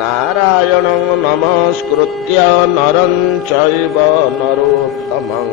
नारायणं नमस्कृत्य नरं चैव नरोत्तमं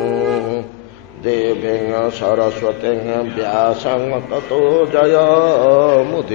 देवीं सरस्वतीं व्यासं ततो जयमुदीरयेत्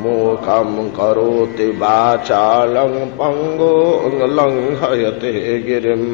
मूकं करोति वाचालं पङ्गुं लङ्घयते गिरिं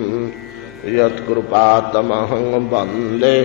यत्कृपातमहं वन्दे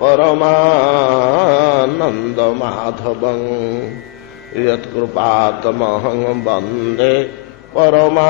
परमानन्दमाधवं यत्कृपातमहं वन्दे परमानन्दमाधवं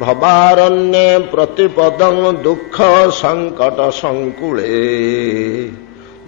भवारण्ये प्रतिपदं दुःख संकट संकुले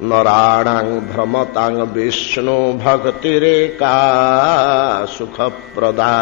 नराणां भ्रमतां विष्णु भक्तिरेका सुखप्रदा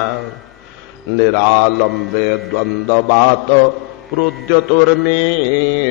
निरालम्बे द्वन्द्ववात प्रुद्यतुर्मी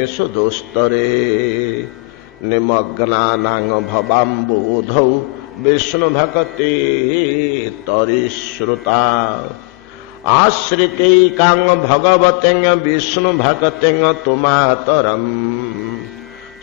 सुदुस्तरे निमग्नानां भवाम्बुधौ विष्णुभक्ति तरिश्रुता आश्रितैकां भगवतें विष्णुभक्तिं तुमातरम्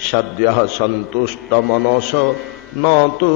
सद्यः सन्तुष्टमनस न तु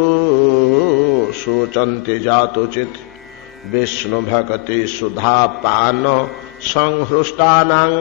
शोचन्ति जातुचित् विष्णुभक्ति सुधापान संहृष्टानां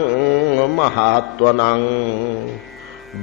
महात्वनां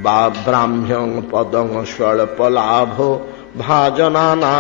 ब्राह्म्यं पदं स्वल्पलाभो भाजनानां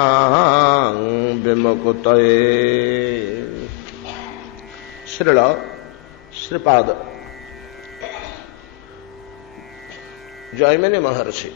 विमुक्तये। श्रील श्रीपाद जैमिनी महर्षि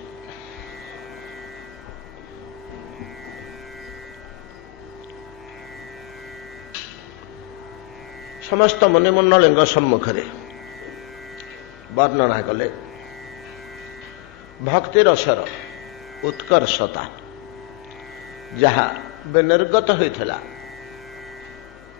समस्त मुनिमंडल सम्मुखें वर्णना कले भक्ति रसर उत्कर्षता जहा विनिर्गत होइथिला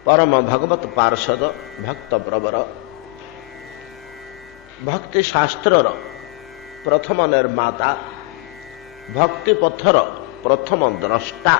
परम भगवत पार्षद भक्त प्रवर भक्ति शास्त्रर प्रथम निर्माता भक्ति पथर प्रथम द्रष्टा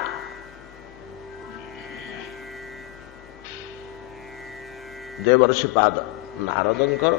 देवर्षिपाद नारदंकर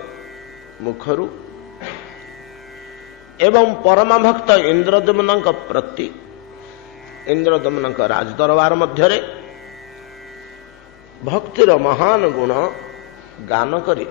मुखरु एवं परम भक्त इंद्रदमन प्रति इंद्रदमन राजदरबार मध्यरे भक्तिर महान गुण गान करी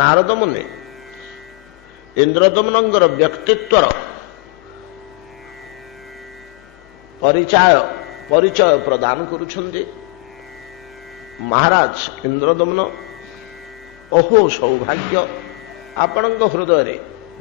नारद मुनि इंद्रदमनंगर व्यक्तित्वर परिचय प्रदान करुछन्ति। महाराज इंद्रदमन अहो सौभाग्य आपणक हृदय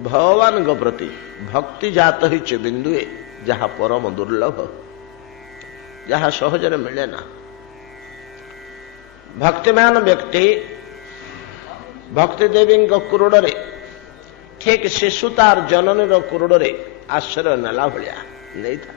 भगवान प्रति भक्ति जात होइछे बिंदुए जहा परम दुर्लभ जहा सहजरे मिले ना। भक्तिमान व्यक्ति भक्ति देवी कुरुड़े ठीक शिशु तार जननी कुरुड़े आश्रय नेला भाया नहीं था।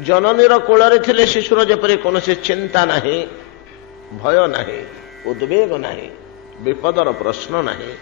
जननीर कूଳରେ ଥିଲେ शिशुर ଯେପରି କୌଣସି ଚିନ୍ତା ନାହିଁ ଭୟ ନାହିଁ ଉଦ୍ବେଗ ନାହିଁ विपदर प्रश्न नहीं।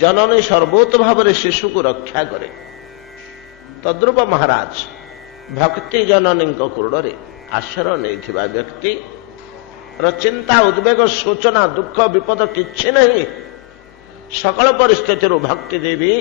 जननी सर्वोत्त भावरे शिशु को रक्षा करे तद्रूप महाराज भक्ति जननी कुरुड़े आश्रय नहीं व्यक्ति चिंता उद्वेग सूचना दुख विपद किछि नहीं। सकल परिस्थिति भक्ति देवी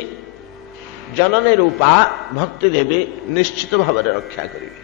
जननी रूपा भक्ति देवी निश्चित भाव रक्षा करेंगे।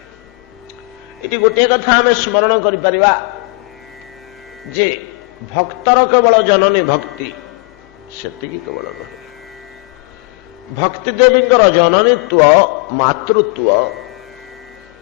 ये गोटे कथा आम स्मरण करिपरिबा जे भक्तर केवल जननी भक्ति सेतिकी केवल भक्ति देवी जननीत्व मातृत्व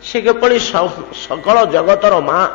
से केपली सकल जगतर मां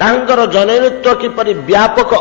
तांकर जननीत्व किपरि व्यापक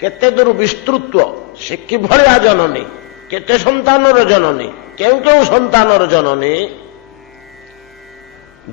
केते दूर विस्तृत्व से किभलिया जननी केते संतानर जननी केउ केउ संतानर जननी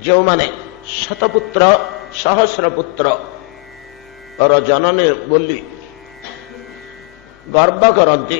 जो माने शतपुत्र सहस्रपुत्र और जननी बोली गर्व करती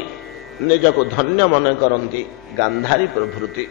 निजको धन्य मन करती गांधारी प्रभृति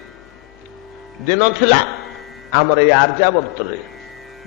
दिन थिला आमर ये आर्यावर्त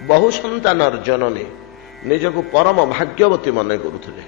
बहु संतानर जननी निजको परम भाग्यवती मन करुथिले।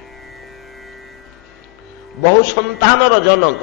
बहु संतानर जनक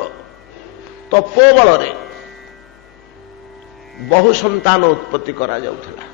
तपोबल बहु संतान उत्पत्ति करा जाउथला।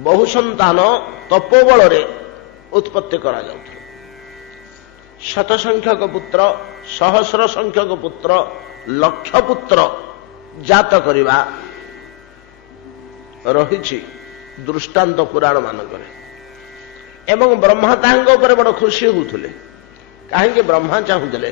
बहु संतान तपोबल उत्पत्ति करा जाउथला। शत संख्यक पुत्र, सहस्र संख्यक पुत्र, लक्ष पुत्र जात करिबा रहिछि दृष्टांत पुराण मानकरे। एवं ब्रह्मा तांग ऊपर बड़ खुशी होउथले। कहीं ब्रह्मा चाहूले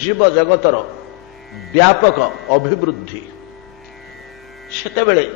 जीव जगतर व्यापक अभिवृद्धि। सेतेबेले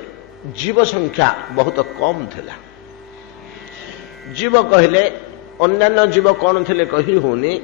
जीव संख्या बहुत कम थिला। जीव कहले अन्यान्य जीव कौन थे कही होनी,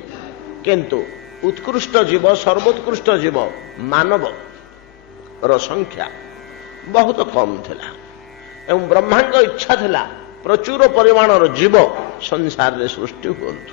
किंतु उत्कृष्ट जीव, सर्वोत्कृष्ट जीव मानव रो संख्या बहुत कम थिला। एवं ब्रह्मा को इच्छा थिला प्रचुर परिमाणर जीव संसार रे सृष्टि हुअन्तु।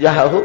जहा हो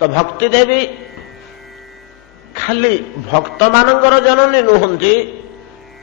तो भक्ति देवी खाली भक्त मानकर जननी नुहंती।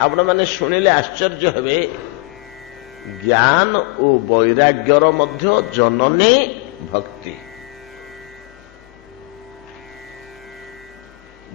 आपण माने शुणिले आश्चर्य हेबे, ज्ञान और वैराग्यर मध्य जननी भक्ति।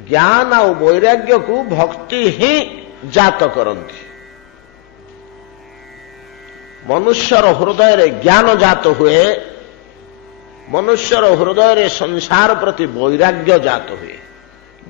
ज्ञान और वैराग्य को भक्ति ही जात करती। मनुष्यर हृदय रे ज्ञान जात हुए, मनुष्यर हृदय रे संसार प्रति वैराग्य जात हुए।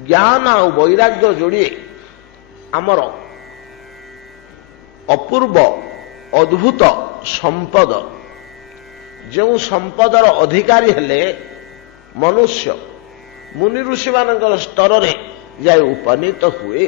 ज्ञान और वैराग्य जोड़ी आमर अपूर्व अद्भुत संपद। जो संपदर अधिकारी हेले मनुष्य मुनि ऋषि मान स्तर रे जाय उपनीत हुए।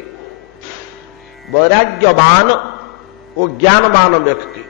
वैराग्यवान और ज्ञानवान व्यक्ति,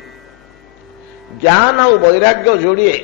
ज्ञान और वैराग्य जोड़िए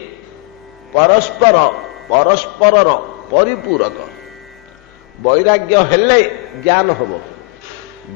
परस्पर परस्पर परिपूरक। वैराग्य हेले ज्ञान हबो,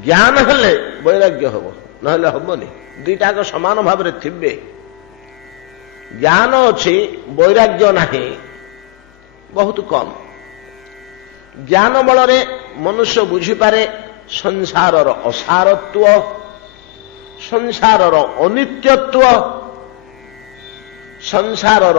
ज्ञान हेले वैराग्य हबो, नहले हबोनी। दुईटा को समान भाव रे थिबे। ज्ञान अछि वैराग्य नाही, बहुत कम। ज्ञान बल रे मनुष्य बुझी पारे संसारर असारत्व, संसारर अनित्यत्व, संसारर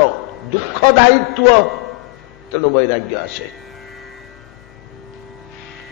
दुःखदायित्व। तेणु वैराग्य आसे,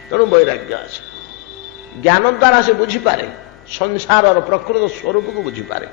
तेणु वैराग्य आसे। ज्ञान द्वारा से बुझी पारे संसारर प्रकृत स्वरूप को बुझी पारे।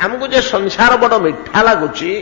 आमको जे संसार बड़ मिठा लगुची,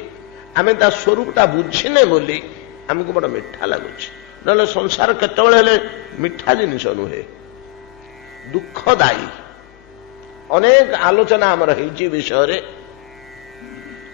आम ता स्वरूपटा बुझीने बोली आमको बड़ मिठा लगुची। नले संसार केतबेले हेले मिठा जिनिस नुहे, दुःखदायी। अनेक आलोचना आमर होइछि विषय रे।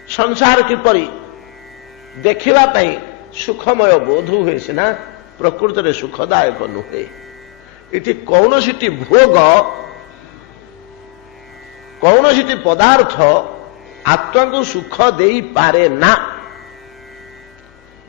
संसार किपरि देखिबा पई सुखमय बोध हुए सिना प्रकृत रे सुखदायक नुहे। इति कौनसिटी भोग, कौनसिटी पदार्थ आत्मा को सुख देई पारे ना,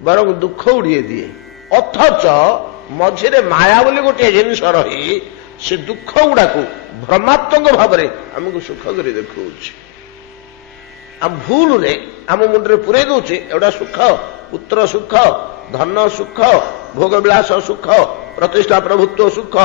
बरं दुख उड़िए दिए। अथच मझिरे माया बोली गोटे जिनिस रही से दुख गुड़ा को भ्रमात्मक भाव में आमको सुख कर देखा। आम भूल रे आम मुंडे पूरे दौचे एवटा सुख, पुत्र सुख, धन सुख, भोगविलास सुख, प्रतिष्ठा प्रभुत्व सुख।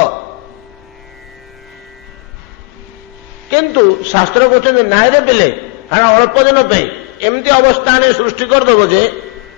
किंतु शास्त्र कहते न्याय पिले हाँ अल्प दिन पे एमती अवस्था ने सृष्टि करदेव जे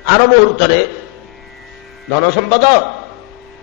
आर मुहूर्त धन संपद,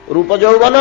रूप यौवन,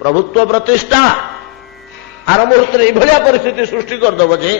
प्रभुत्व प्रतिष्ठा आर मुहूर्त यह परिस्थिति सृष्टि करदेव जे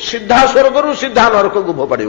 सीधा स्वर्ग रु सीधा नरक को फोपाड़।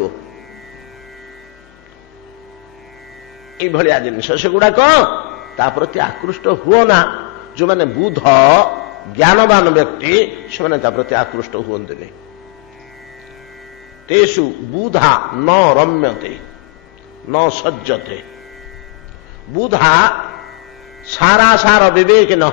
यह जिनिस सेगुड़ाक प्रति आकृष्ट हुओ ना। जो मैंने बुध ज्ञानवान व्यक्ति से मैंने प्रति आकृष्ट हुए। तेषु बुधा न रम्यते न सज्जते। बुधा सारा सार विवेक न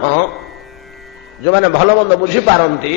जो मैंने भल मंद बुझी पारती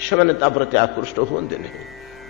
से मैंने प्रति आकृष्ट हुए नहीं।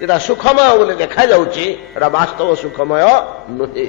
जेटा सुखमय बोले देखा जाऊँगा वास्तव सुखमय नुहे।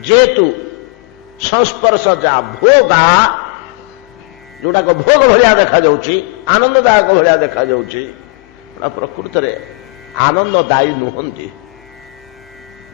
जेतु संस्पर्श जा भोगा जोटा को भोग भलिया देखा जाऊँगी, आनंददायक भलिया देखा जाऊँगी, प्रकृत में आनंददायी नुहंती।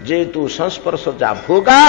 जेतु संस्पर्श जा भोगा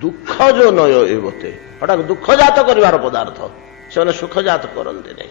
दुख जो नय एवते हटा दुख जात कर पदार्थ से सुख जात करते नहीं।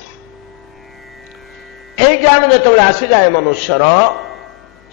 यही ज्ञान जो आसी जाए मनुष्यर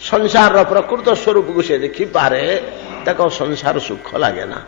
संसार प्रकृत स्वरूप को सी देखिपारे तक संसार सुख लगे ना।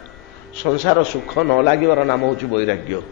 संसार सुख न लगे नाम हूँ वैराग्य।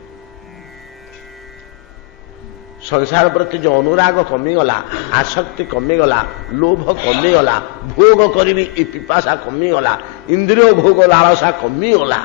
संसार प्रति जो अनुराग कमीगला, आसक्ति कमीगला, लोभ कमीगला, भोग करी ई पिपाशा कमीगला, इंद्रिय भोग लालसा कमीगला,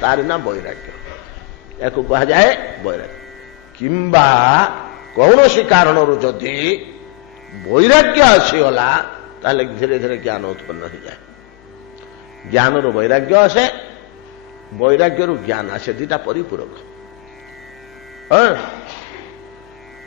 तार ना वैराग्य। या कह जाए वैराग्य। किंबा कौन सी कारण जदि वैराग्य आसीगला ताले धीरे धीरे ज्ञान उत्पन्न हो जाए। ज्ञान रु वैराग्य आसे, वैराग्य रु ज्ञान आसे, दीटा परिपूरक।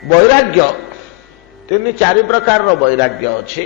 वैराग्य तीन चारि प्रकार वैराग्य अच्छी।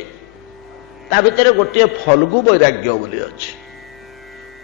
ता भितर गोटे फल्गु वैराग्य बोली अच्छी।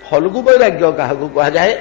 फल्गु वैराग्य क्या कह जाए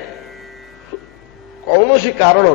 कौन सी कारण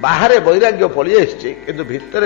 बाहर वैराग्य पड़ी आसी किंतु भितर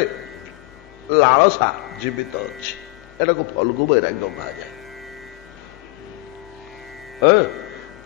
लालसा जीवित अच्छी, एटा को फल्गु वैराग्य कह जाए।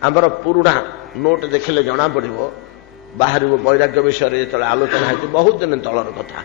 आमर पुराणा नोट देखिले जना पड़ो बाहर वैराग्य विषय जो आलोचना है बहुत दिन तलर कथा।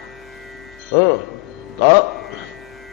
तो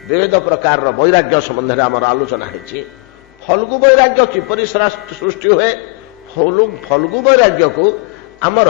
विविध प्रकार वैराग्य संबंध में आम आलोचना है। फल्गु वैराग्य किपरि सृष्टि हुए? फल्गु वैराग्य को आमर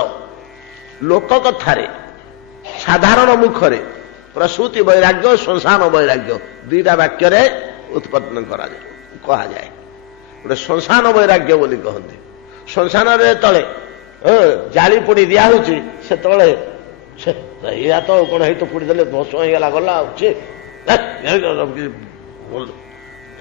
लोक कथारे साधारण मुखरे प्रसूति वैराग्य, श्मशान वैराग्य दीटा वाक्य उत्पन्न कहा जाए। गोटे श्मशान वैराग्य बोली कहते। श्मशान तले जाली पोड़ी दिया से तले या तो कौन है तो पोड़ी देले ध्वंस होगा गला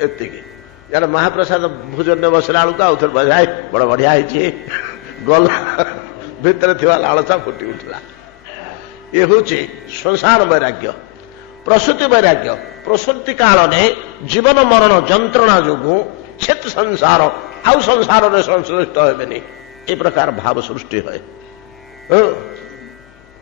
एति यार महाप्रसाद भोजन बसला बेलू आउ थे बजाए बड़ बढ़िया है गला भितर थी लालसा फुटी उठला। ये हूँ श्मशान वैराग्य। प्रसूति वैराग्य प्रसूति काल ने जीवन मरण जंत्रणा जो क्षेत्र संसार आउ संसार में संश्लिष्ट हेनी ए प्रकार भाव सृष्टि है।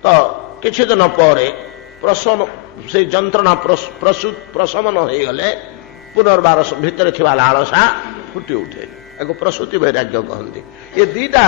तो किछि दिन पर प्रसव से जंत्रणा प्रशमन हो गले पुनर्बार भितर थिबा लालसा फुटी उठे। एगो प्रसूति वैराग्य कहते। ये दीटा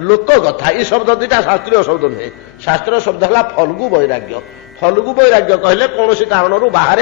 लोक कथा। ये शब्द दीटा शास्त्रीय शब्द नुहे। शास्त्रीय शब्द है फल्गु वैराग्य। फल्गु वैराग्य कहले कौन सी कारण बाहर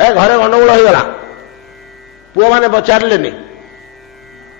घरे गंडगोल होगला, पुआ मैंने बचारे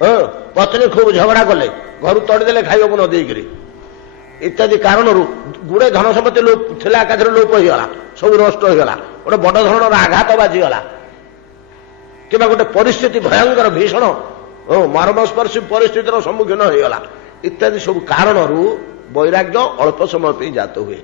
पत्नी खूब झगड़ा कले, घर तड़ीदे खाइबू न देकरी इत्यादि कारण गुड़े धन सम्पत्ति एकाधर लोप होगा, सब नष्ट होगा, गोटे बड़ धरण आघात बाजिगला कि गोटे परिस्थिति भयंकर भीषण मर्मस्पर्शी परिस्थितिर सम्मुखीन होगा इत्यादि सब कारण वैराग्य अल्प समय पे जात हुए।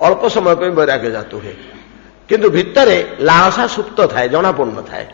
अल्प समय पे वैराग्य जात हुए किंतु भितरे लालसा सुप्त थाए, जना पड़न थाए।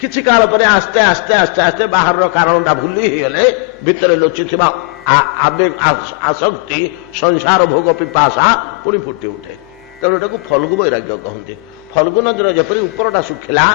किछि काल पर आस्ते आस्ते आस्ते आस्ते बाहर कारणटा भूली गले भितर लुचि आवेग आसक्ति संसार भोग पिपाशा पुणी फुटी उठे। तेणु एटा फल्गु वैराग्य कहते। फल्गु नदीर जपरी उपरटा सुखिला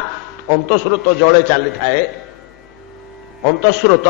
अंतस्रोत जले चली थाए, अंतस्रोत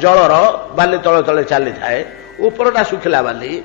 जलर बाली तले तले चली थाए, उपरटा सुखिला बाली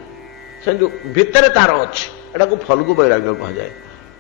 से भितर तार अच्छी, एटा फल्गु वैराग्य कह जाए।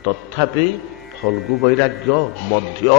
तथापि फल्गु वैराग्य मध्य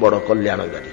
बड़ कल्याणकारी।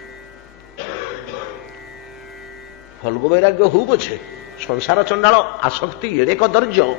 फल्गु वैराग्य हूँ पछे संसार चंडाल आसक्ति एड़े कदर्य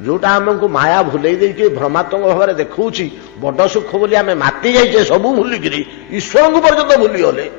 जोटा आमको माया भूल दे भ्रमात्मक भाव देखा बड़ सुख बोली आम माति जाइए सब भूलिकी ईश्वर को पर्यटन भूली गले।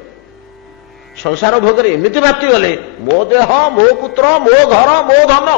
संसार भोग एमती माति गले मो देह मो पुत्र मो घर मो धन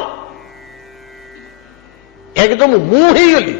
एकदम मुझे गली।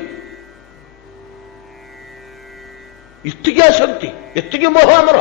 इतकी आसक्ति एतिकी मोह आमर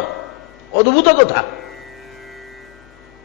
अद्भुत कथा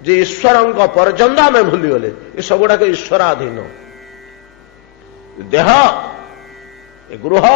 जे ईश्वर पर्यंत आम भूलीगले। ये सबुड़ाक ईश्वराधीन। देह ए गृह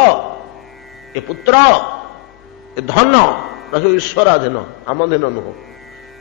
ए पुत्र ए धन सब ईश्वराधीन, आम धीन नुह।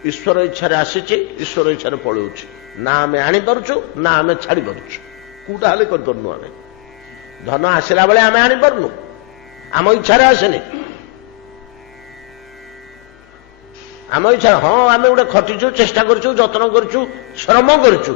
ईश्वर इच्छा आसी ईश्वर इच्छा पलू ना आम आनीपरचु ना आम छाड़ी पार्छु। कूटा हेल्ले करनु आम धन आसला बेले आम आनीपारनु, आम इच्छा आसेनि। आम इच्छा हाँ आम गोटे खटिचु चेष्टा करचु जत्न करचु श्रम करचु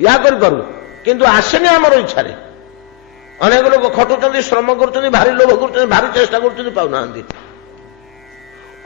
या करूँ किंतु आसेनि आमर इच्छा। अनेक लोग खटुंट श्रम कर भारी लोभ कर भारी चेष्टा कर पाऊना।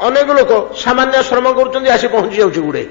अनेक लोग सामान्य श्रम कर आसी पहुंची जाऊँ गुड़े।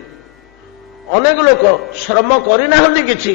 अनेक लोग श्रम करना कि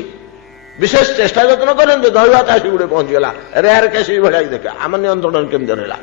विशेष चेष्टा जत्न करते दही भात आसी गुड़े पहुंचीगला। रेयर केस भाई देखे आम नियंत्रण केमती रहा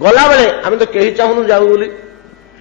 गला बेले आम तो कहीं चाहूनु जाऊ बोली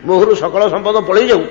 मुहर सकल संपद पलि जाऊ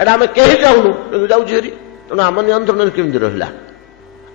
एटा आम कहीं चाहूनु जाऊँ तेणु आम नियंत्रण केमती रहा।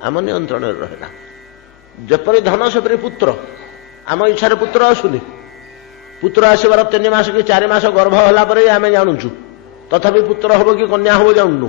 आम नियंत्रण रहा जपरी धन सेपरी पुत्र आम इच्छा पुत्र आसुनी पुत्र आसबार 3 मास कि 4 मास गर्भ होला परे आम जानूचु तथापि पुत्र हम कि कन्या हम जानू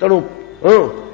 तेणु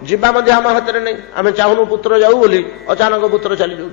जीवा मध्य आम हाथ में नहीं आम चाहूनु पुत्र जाऊ बोली अचानक पुत्र चली जाऊँ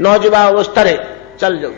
न जीवा अवस्था चली जाऊँ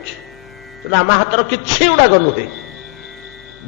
तेणु आम हाथर किसी गुड़ाक नुहे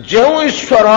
जो ईश्वर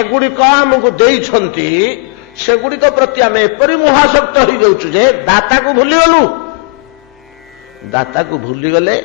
एगुड़िक आमको देइछंती सेगुड़िक प्रति आम एपरी मोहासक्त हो जाऊँ जे दाता को भूलीगलु दाता को भूलीगले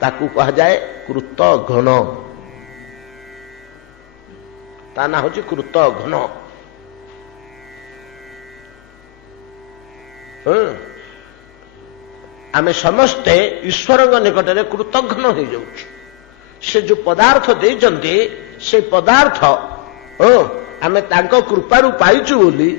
ताकू कहा जाए कृतघ्न ता ना हूँ कृतघ्न आम समस्ते ईश्वर निकट में कृतघ्न हो जाऊँ से जो पदार्थ देइछंती से पदार्थ आम तांको कृपारू पाइचु बोली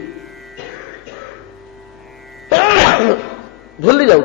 भूली जाऊँ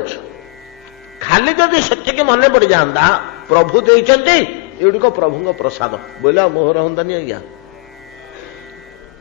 खाली जदि सेतिक मन पड़ जाता प्रभु देइछंती एगुड़िक प्रभु प्रसाद बोले मोहर हंतानी आज्ञा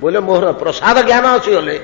बोले मोहर प्रसाद ज्ञान आसीगले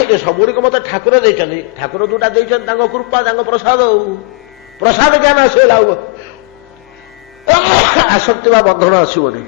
ये सबुड़िक मत ठाकुर देइछंती ठाकुर जोटा देइछंती तांको कृपा तांको प्रसाद प्रसाद ज्ञान आसला आसक्ति बा बंधन आसबनी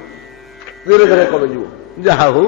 धीरे धीरे कमिज जहा हो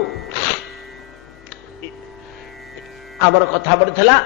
आमर कथा पड़ा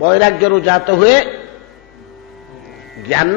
वैराग्य जात हुए ज्ञान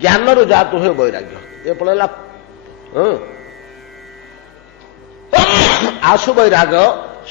ज्ञान रु जात हुए वैराग्य ये पड़ेगा आशु वैराग्य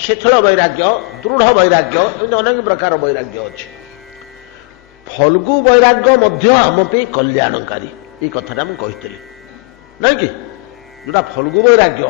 शिथिल वैराग्य दृढ़ वैराग्य एमती अनेक प्रकार वैराग्य अच्छे फल्गु वैराग्य मध्य आम कल्याणकारी ये कथा मुझे नहीं कि जोटा फल्गु वैराग्य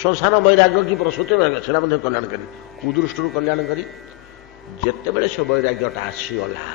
श्मशान वैराग्य कि प्रसूति वैराग्य से कल्याणकारी कुदृष्टि कल्याणकारी जिते बड़े से वैराग्यटा आसीगला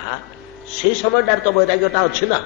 से समय तो वैराग्यटा अच्छी ना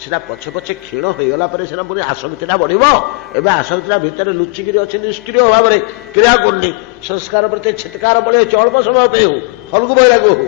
सीटा पछे पछे क्षीण हो गला सीना पुणी आसक्तिटा बढ़ एवं आसक्तिटा भितर लुचिकी अच्छी निष्क्रिय भाव में क्रिया करनी संस्कार प्रति छिटकार बड़े अल्प समय पे हो फल्गु वैराग्य हो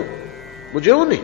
बुझेनि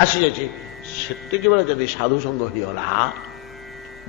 आसी जाए सेतिक बेले जदि साधु संग होगला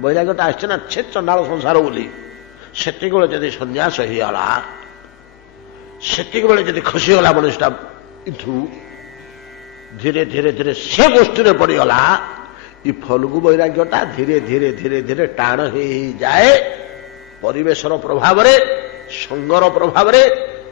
वैराग्यटा आसছে ना छे चंडाल संसार बोली सेतिक बेले जदि सन्यास होगला सेतिक बेले जदि खसीगला मनुष्यटा इथु धीरे धीरे धीरे से गोष्ठी में पड़गला ये फल्गु वैराग्यटा धीरे धीरे धीरे धीरे टाण हो जाए परिवेशर प्रभाव संगर प्रभाव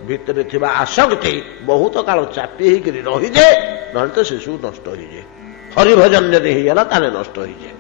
भितर थिबा आसक्ति बहुत काल चापी होकर रहीजे ना तो शिशु नष्ट हो जाए हरिभजन जदि होगला ताले नष्ट हो जाए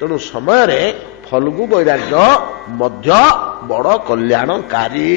तेणु समय फल्गु वैराग्य मध्य बड़ कल्याणकारी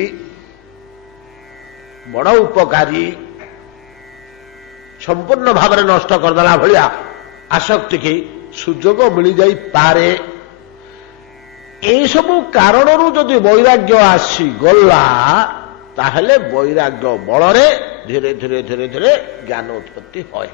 बड़ उपकारी संपूर्ण भाव में नष्ट करदेला भाया आसक्ति की सुजोग मिल जाई पारे सबू कारण जदि वैराग्य आसीगला ताहले वैराग्य बलरे धीरे धीरे धीरे धीरे ज्ञान उत्पत्ति है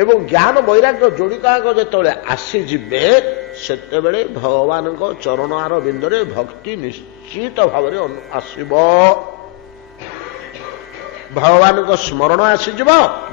एवं ज्ञान वैराग्य जोड़िकाक जो आसीजे से भगवान चरण अरविंदरे भक्ति निश्चित भाव में आसब भगवान को स्मरण आसीज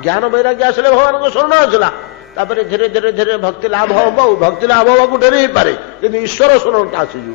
ज्ञान वैराग्य आसले भगवान को स्मरण आसला तापर धीरे धीरे धीरे भक्ति लाभ हम भक्ति लाभ हाँ डेरी हो पारे कि ईश्वर स्मरण आसीज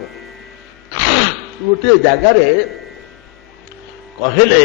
गोटे जगार कहले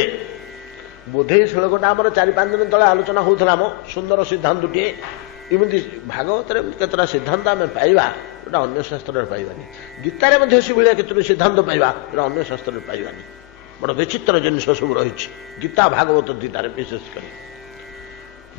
बोधे श्लोकटा आम 4-5 दिन तले आलोचना होता मो सुंदर सिद्धांत टे इमती भागवत केतटा सिद्धांत आम पाइबा जोटा अन्य शास्त्र पाइबानी गीतार भाया केतोटी सिद्धांत पाइबा जोटा अन्य शास्त्र पाइबानी बड़ विचित्र जिनिस सब रही गीता भागवत गीतार विशेषकर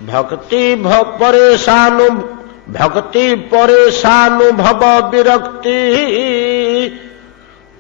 भक्ति परेशानु भव विरक्ति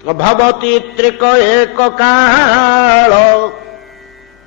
भवती त्रिक एक काल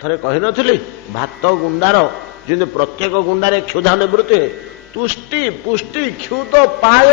थरे कही नी भात गुंडार जिन प्रत्येक गुंडारे क्षुधा निवृत्ति तुष्टि पुष्टि क्षुत पाय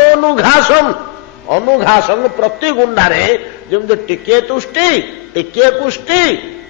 अनुघासम प्रति गुंडारे जमी टिके तुष्टि टिके पुष्टि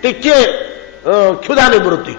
टिके क्षुधा निवृत्ति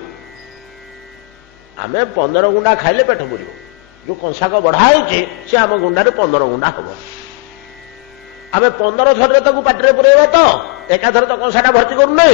आमे 15 गुंडा खाइले पेट पुरियो जो कंसाक बढ़ाई से आम गुंडारे 15 गुंडा हम आमे 15 थर पाटे पुरेबा तो एकाथर तो कंसाटा भर्ती करूना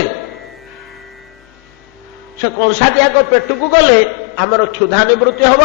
से कंसाटियाक पेटू गले आमर क्षुधा निवृत्ति हम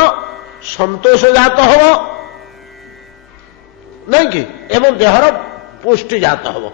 संतोष जात हम नहीं कि एवं देहर पुष्टि जात हम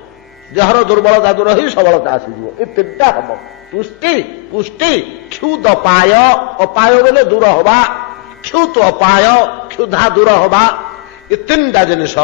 देहर दुर्बलता दूर ही सबलता आसीज ये तीनटा हम पुष्टि पुष्टि क्षुद अपाय अपाय बोले दूर हवा क्षुत अपाय क्षुधा दूर हवा ये तीनटा जिनिस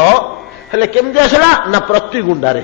हेले केमती आसला ना प्रति गुंडारे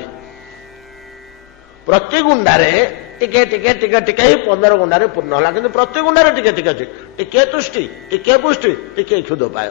टिके टिके टिके टिके ही 15 गुंडारे पूर्ण होला किंतु प्रति गुंडारे टिके टिके टिके तुष्टि टिके पुष्टि टिके क्षुद पाय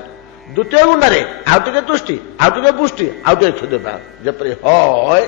द्वितीय गुंडारे आउ टिके तुष्टि आउ टिके पुष्टि आउ टिके क्षुद पाय जपरि होय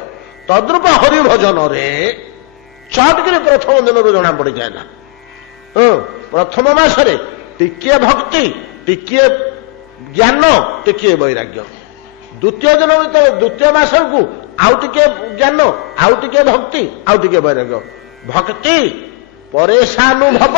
तद्रूप हरि भजन रे चटकरे प्रथम दिन जना पड़ जाए ना प्रथम मासरे टिके भक्ति टिके ज्ञान टिके वैराग्य द्वितीय दिन द्वितीय मास को आउ टिके ज्ञान आउ टिके भक्ति आउ टिके वैराग्य भक्ति परेशानुभव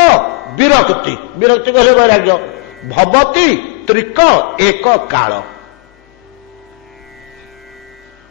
विरक्ति विरक्ति कहे वैराग्य भवती त्रिक एक काल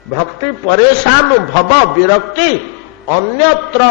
भक्ति परेशानुभव विरक्ति अन्यत्र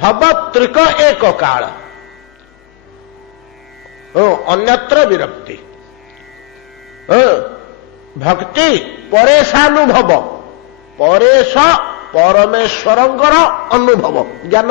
भव त्रिक एक काल अन्यत्र विरक्ति भक्ति परेशानुभव परेश परमेश्वरंकर अनुभव ज्ञान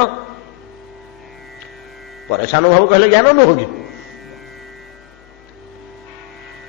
परेशानुभव कहले ज्ञान नुहोगी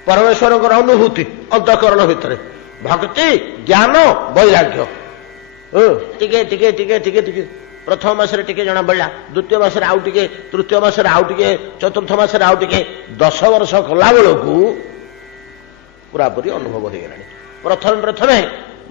परमेश्वरंकर अनुभूति अंतःकरण भितर भक्ति ज्ञान वैराग्य टिके टिके टिके टिके टिके प्रथम मासरे टिके जना पड़ा द्वितीय मासरे आउ टिके तृतीय मासरे आउ टिके चतुर्थ मासरे आउ टिके 10 वर्ष कला बेलू पूरापूरी अनुभव हो गलानी प्रथम प्रथमे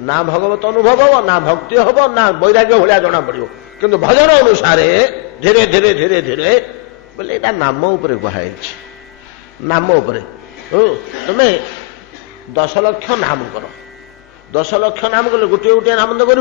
ना भगवत अनुभव हम ना भक्ति हम ना वैराग्य भाया जना पड़ो किंतु भजन अनुसार धीरे धीरे धीरे धीरे बोले यहाँ नाम उपर कहुई नाम उपर तुम 10 लक्ष नाम कर 10 लक्ष नाम कले गोटे गोटे नाम तो कर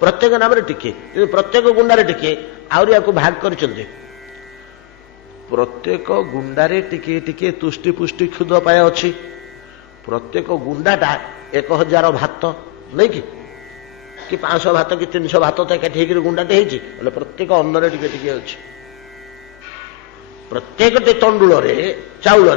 प्रत्येक नाम टिके प्रत्येक गुंडारे टिके आहरी या भाग कर प्रत्येक गुंडारे टिके टिके तुष्टि पुष्टि क्षुद पाए अच्छी प्रत्येक गुंडाटा 1000 भात नहीं कि 500 भात कि 300 भात तो एकाठी गुंडाटे होती प्रत्येक अन्न टिके टिके अच्छी प्रत्येक तंडुल चाउल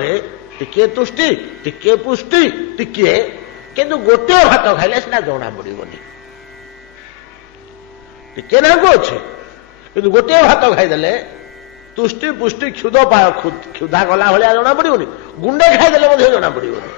टिके तुष्टि टिके पुष्टि टिके किंतु गोटे भात खाइले सीना जना पड़ोनी टिके ना को अच्छे कि गोटे भात खाईदे तुष्टि पुष्टि क्षुद पाय क्षुधा गला भाया जना पड़ोनी गुंडे खाईदे जना पड़ोनी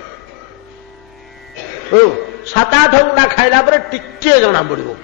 7-8 गुंडा खाइला टिके जना पड़ो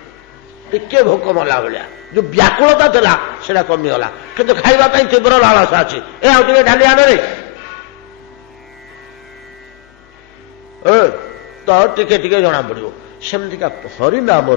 टिके भोक मला भाया जो व्याकुलता था सेटा कमीगला किंतु खाइबा तीव्र लालसा अच्छी ए आउ टे ढाली आने तो टिके टिके जना पड़ो सेमतिका हरि नाम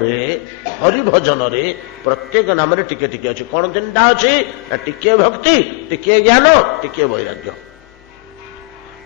हरि भजन रे प्रत्येक नाम टिके टिके अच्छी कौन 3टा अच्छी टिके भक्ति टिके ज्ञान टिके वैराग्य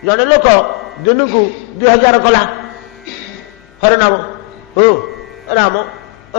जड़े लोक दिन को 2000 कला हरे नाम राम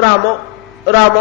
राम राम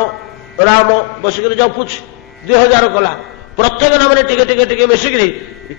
राम बसिक जपुच 2000 कला प्रत्येक नाम टिके टिके टिके मिसिक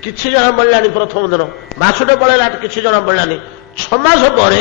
किसी जना पड़ानी प्रथम दिन मासटे पड़ेगा किसी जना पड़ानी 6 मास पर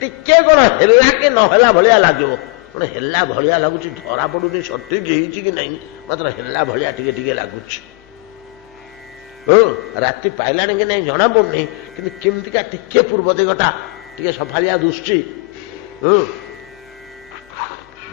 टिके कौन है कि नहला भाया लगे कौन है भाया लगुच धरा पड़ुनी सठिक कि नहीं मात्र है भाया टिके टिके लगुच राति पाइला कि नहीं जना पड़नी कि केमतिका टिके पूर्व दिगटा टिके सफालिया दुष्टि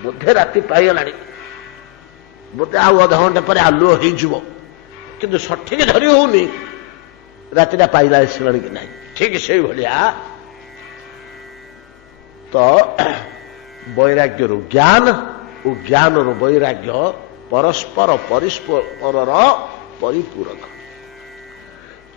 बोधे राति पाइगला बोधे आउ अध घंटे पर आलुओ हो कि सठिक धरी होनी रातिटा पाइला आसलानी कि नहीं ठीक से भाया तो वैराग्य ज्ञान और ज्ञान वैराग्य परस्पर परस्पर परिपूरक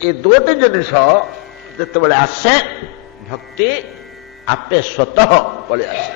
ये 2टी जिनिस जिते आसे भक्ति आपे स्वतः पलि आसे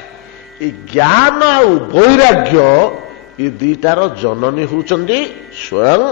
ज्ञान और वैराग्य ये 2टार जननी होउचंदी स्वयं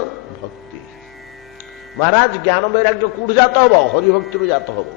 भक्ति महाराज ज्ञान वैराग्य कूट जात हम हरिभक्ति जात हम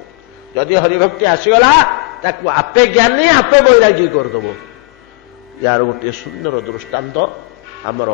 जदि हरिभक्ति आसीगला ताकू आपे ज्ञानी आपे वैराग्य करदेव यार गोटे सुंदर दृष्टांत आमर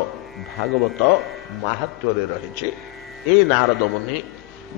भागवत महात्म्य रही ये नारद मुनि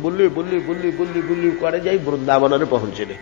बुली बुली बुली बुली बुली कुआड़े जाई वृंदावन में पहुंचले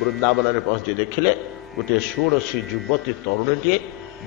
वृंदावन में पहुंची देखिले गोटे 16 युवती तरुणीटीए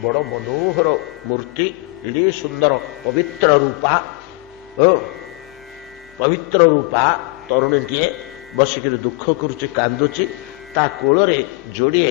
बड़ मनोहर मूर्ति एडे सुंदर पवित्र रूपा तरुणीटीए बसिक दुख करुच्ची कांदुची ता कोल जोड़े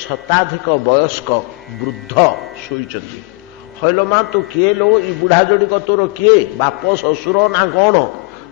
ଶତାଧିକ ବୟସ୍କ ବୃଦ୍ଧ ଶୋଇଛନ୍ତି। ହଇଲ ମା ତୁ କିଏ ଲୋ, ଇ ବୁଢା ଯୋଡିକ ତୋର କିଏ, ବାପ ଶ୍ୱଶୁର ନା କଣ?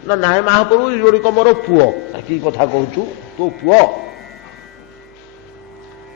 ନା ନାଇଁ ମହାପ୍ରଭୁ ଇ ଯୋଡିକ ମୋର ପୁଅ। କି କଥା କହୁଛୁ, ତୋ ପୁଅ?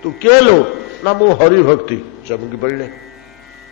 ତୁ କିଏ ଲୋ? ନା ମୁଁ ହରିଭକ୍ତି। ଚମକି ପଡ଼ିଲେ,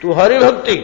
ତୁ ହରିଭକ୍ତି?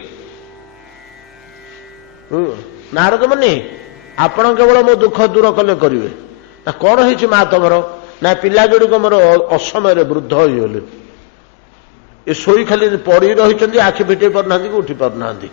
ନାରଦ ମୁନି ଆପଣ କେବଳ ମୋ ଦୁଃଖ ଦୂର କଲେ କରିବେ। ନା କଣ ହେଇଛି ମା ତମର? ନା ପିଲା ଯୋଡିକ ମୋର ଅସମୟରେ ବୃଦ୍ଧ ହୋଇଗଲେ, ଏ ଶୋଇ ଖାଲି ପଡି ରହିଛନ୍ତି, ଆଖି ଫିଟେଇ ପାରୁନାହାନ୍ତି କି ଉଠି ପାରୁନାହାନ୍ତି।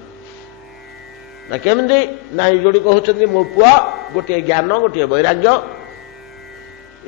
ନା କେମିତି? ନା ଏଇ ଯୋଡିକ ହଉଛନ୍ତି ମୋ ପୁଅ, ଗୋଟିଏ ଜ୍ଞାନ ଗୋଟିଏ ବୈରାଗ୍ୟ।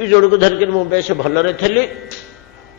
ଏଇ ଯୋଡିକୁ ଧରିକି ମୁଁ ବେଶ ଭଲରେ ଥିଲି,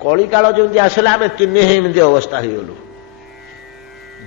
କଳିକାଳ ଯେମିତି ଆସିଲା ଆମେ ତିନି ଏମିତି ଅବସ୍ଥା ହେଇଗଲୁ,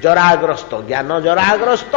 ଜରାଗ୍ରସ୍ତ, ଜ୍ଞାନ ଜରାଗ୍ରସ୍ତ,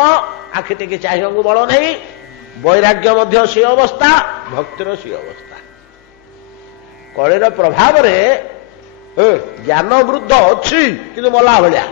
ଆଖି ଟିକେ ଚାହିଁବାକୁ ବଳ ନାହିଁ, ବୈରାଗ୍ୟ ମଧ୍ୟ ସେ ଅବସ୍ଥା, ଭକ୍ତିର ସେ ଅବସ୍ଥା। କଳିର ପ୍ରଭାବରେ ଜ୍ଞାନ ବୃଦ୍ଧ ଅଛି କିନ୍ତୁ ମଲା ଭଳିଆ,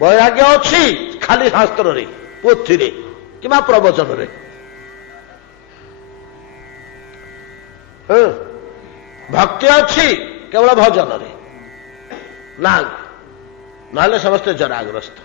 ବୈରାଗ୍ୟ ଅଛି ଖାଲି ଶାସ୍ତ୍ରରେ, ପୋଥିରେ କିମ୍ବା ପ୍ରବଚନରେ। ଭକ୍ତି ଅଛି କେବଳ ଭଜନରେ, ନା ନହେଲେ ସମସ୍ତେ ଜରାଗ୍ରସ୍ତ।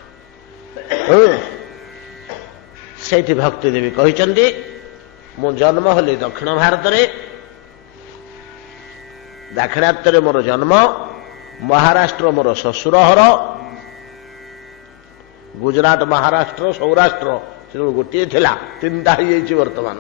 ସେଇଠି ଭକ୍ତି ଦେବୀ କହିଛନ୍ତି, ମୁଁ ଜନ୍ମ ହେଲି ଦକ୍ଷିଣ ଭାରତରେ, ଦାକ୍ଷିଣାତ୍ୟରେ ମୋର ଜନ୍ମ, ମହାରାଷ୍ଟ୍ର ମୋର ଶ୍ୱଶୁର ଘର, ଗୁଜରାଟ ମହାରାଷ୍ଟ୍ର ସୌରାଷ୍ଟ୍ର ସେତେବେଳେ ଗୋଟିଏ ଥିଲା, ତିନିଟା ହେଇଯାଇଛି ବର୍ତ୍ତମାନ।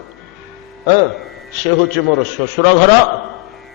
ସେ ହେଉଛି ମୋର ଶ୍ୱଶୁର ଘର,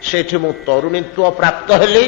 ସେଠି ମୁଁ ତରୁଣୀତ୍ୱ ପ୍ରାପ୍ତ ହେଲି।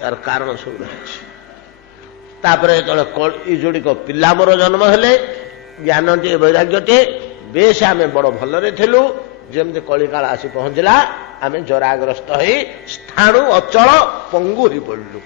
ୟାର କାରଣ ସବୁ ରହିଛି। ତାପରେ ଯେତେବେଳେ ଏଇ ଯୋଡିକ ପିଲା ମୋର ଜନ୍ମ ହେଲେ, ଜ୍ଞାନଟିଏ ବୈରାଗ୍ୟଟିଏ, ବେଶ ଆମେ ବଡ ଭଲରେ ଥିଲୁ। ଯେମିତି କଳିକାଳ ଆସି ପହଞ୍ଚିଲା, ଆମେ ଜରାଗ୍ରସ୍ତ ହେଇ ସ୍ଥାଣୁ ଅଚଳ ପଙ୍ଗୁ ହେଇ ପଡିଲୁ।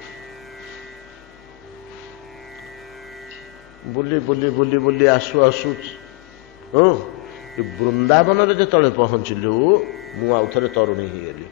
ବୁଲି ବୁଲି ବୁଲି ବୁଲି ଆସୁ ଆସୁ ବୃନ୍ଦାବନରେ ଯେତେବେଳେ ପହଞ୍ଚିଲୁ, ମୁଁ ଆଉ ଥରେ ତରୁଣୀ ହେଇଗଲି।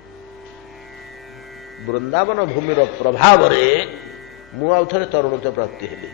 ବୃନ୍ଦାବନ ଭୂମିର ପ୍ରଭାବରେ ମୁଁ ଆଉ ଥରେ ତରୁଣତ୍ୱ ପ୍ରାପ୍ତି ହେଲି।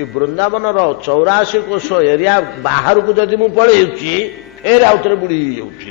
ଏ ବୃନ୍ଦାବନର 84 କୋଶ ଏରିଆ ବାହାରକୁ ଯଦି ମୁଁ ପଳେଇଯାଉଛି, ଫେର ଆଉ ଥରେ ବୁଢୀ ହେଇଯାଉଛି।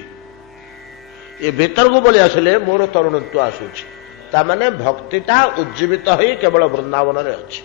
ଏ ଭିତରକୁ ପଳେଇ ଆସିଲେ ମୋର ତରୁଣତ୍ୱ ଆସୁଛି। ତାମାନେ ଭକ୍ତିଟା ଉଜ୍ଜୀବିତ ହୋଇ କେବଳ ବୃନ୍ଦାବନରେ ଅଛି।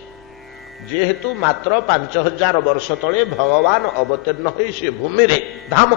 ଯେହେତୁ ମାତ୍ର 5000 ବର୍ଷ ତଳେ ଭଗବାନ ଅବତୀର୍ଣ୍ଣ ହୋଇ ସେ ଭୂମିରେ ଧାମ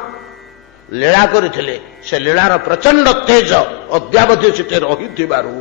ଲୀଳା କରିଥିଲେ, ସେ ଲୀଳାର ପ୍ରଚଣ୍ଡ ତେଜ ଅଦ୍ୟାବଧି ସେଠି ରହିଥିବାରୁ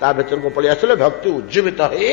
ତା ଭିତରକୁ ପଳେଇ ଆସିଲେ ଭକ୍ତି ଉଜ୍ଜୀବିତ ହୋଇ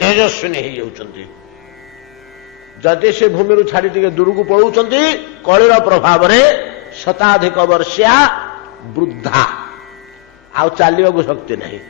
ତେଜସ୍ୱିନୀ ହେଇଯାଉଛନ୍ତି। ଯଦି ସେ ଭୂମିରୁ ଛାଡ଼ି ଟିକେ ଦୂରକୁ ପଳାଉଛନ୍ତି, କଳିର ପ୍ରଭାବରେ ଶତାଧିକ ବର୍ଷିଆ ବୃଦ୍ଧା, ଆଉ ଚାଲିବାକୁ ଶକ୍ତି ନାହିଁ,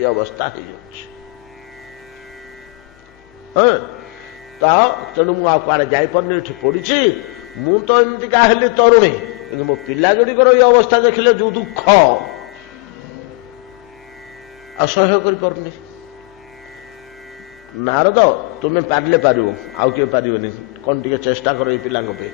ଏ ଅବସ୍ଥା ହେଇଯାଉଛି। ତ ତେଣୁ ମୁଁ ଆଉ କୁଆଡେ ଯାଇପାରୁନି, ଏଠି ପଡିଛି। ମୁଁ ତ ଏମିତିକା ହେଲି ତରୁଣୀ, କିନ୍ତୁ ମୋ ପିଲା ଗୁଡ଼ିକର ଏ ଅବସ୍ଥା ଦେଖିଲେ ଯୋଉ ଦୁଃଖ, ଆଉ ସହ୍ୟ କରିପାରୁନି। ନାରଦ ତୁମେ ପାରିଲେ ପାରିବ, ଆଉ କିଏ ପାରିବନି, କଣ ଟିକେ ଚେଷ୍ଟା କର ଏଇ ପିଲାଙ୍କ ପାଇଁ।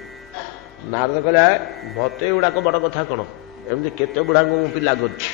ନାରଦ କହିଲେ, ମତେ ଏଗୁଡାକ ବଡ କଥା କଣ, ଏମିତି କେତେ ବୁଢାଙ୍କୁ ମୁଁ ପିଲା କରିଛି।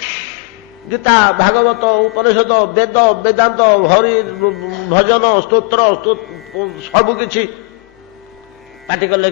ଗୀତା, ଭାଗବତ, ଉପନିଷଦ, ବେଦ, ବେଦାନ୍ତ, ହରି ଭଜନ, ସ୍ତୋତ୍ର ସବୁ କିଛି ପାଟି କଲେ,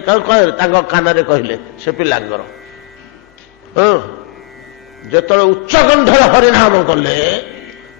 ତାଙ୍କ କାନରେ କହିଲେ ସେ ପିଲାଙ୍କର। ଯେତେବେଳେ ଉଚ୍ଚକଣ୍ଠରେ ହରିନାମ କଲେ,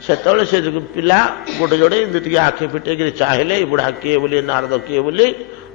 ସେତେବେଳେ ସେ ପିଲା ଗୋଟେ ଯୋଡେ ଏମିତି ଆଖି ଫିଟେଇକିରି ଚାହିଁଲେ, ଏ ବୁଢା କିଏ ବୋଲି, ନାରଦ କିଏ ବୋଲି,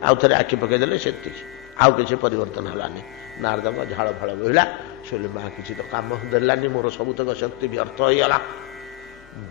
ଆଉ ଥରେ ଆଖି ପକେଇଦେଲେ, ସେତିକି, ଆଉ କିଛି ପରିବର୍ତ୍ତନ ହେଲାନି। ନାରଦଙ୍କ ଝାଳ ଫାଳ ବୋହିଲା। ସେ ମା କିଛି ତ କାମ ଦେଲାନି, ମୋର ସବୁତକ ଶକ୍ତି ବ୍ୟର୍ଥ ହେଇଗଲା।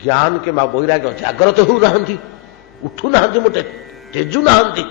ଜ୍ଞାନ କିମ୍ବା ବୈରାଗ୍ୟ ଜାଗ୍ରତ ହେଉନାହାନ୍ତି, ଉଠୁନାହାନ୍ତି, ମୋଟେ ତେଜୁ ନାହାନ୍ତି,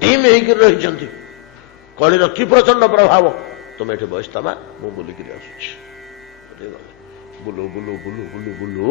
ଡିମ୍ ହେଇକି ରହିଛନ୍ତି। କଳିର କି ପ୍ରଚଣ୍ଡ ପ୍ରଭାବ। ତୁମେ ଏଠି ବସିଥା ମା, ମୁଁ ବୁଲିକିରି ଆସୁଛି। ବୁଲୁ ବୁଲୁ ବୁଲୁ ବୁଲୁ ବୁଲୁ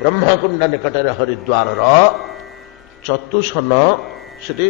ବ୍ରହ୍ମକୁଣ୍ଡ ନିକଟରେ ହରିଦ୍ୱାରର ଚତୁସନ, ସେଠି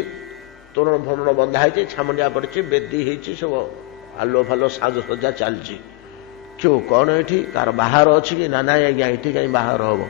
ତୋରଣ ଫୋରଣ ବନ୍ଧା ହେଇଛି, ଛାମୁଣ୍ଡିଆ ପଡିଛି, ବେଦୀ ହେଇଛି, ସବୁ ଆଲୁଅ ଫାଲୁଅ ସାଜସଜ୍ଜା ଚାଲିଛି। କେଉ କଣ ଏଠି କାହାର ବାହାର ଅଛି କି? ନା ନାଇଁ ଆଜ୍ଞା, ଏଠି କାହିଁ ବାହାର ହବ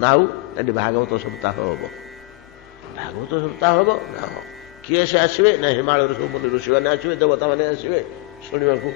ନା, ଆଉ ଏଠି ଭାଗବତ ସପ୍ତାହ ହବ। ଭାଗବତ ସପ୍ତାହ ହବ ନା, କିଏ ସେ ଆସିବେ? ନା ହିମାଳୟରୁ ସବୁ ମୁନି ଋଷିମାନେ ଆସିବେ, ଦେବତାମାନେ ଆସିବେ ଶୁଣିବାକୁ।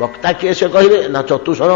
ବକ୍ତା କିଏ ସେ କହିବେ? ନା ଚତୁସନ।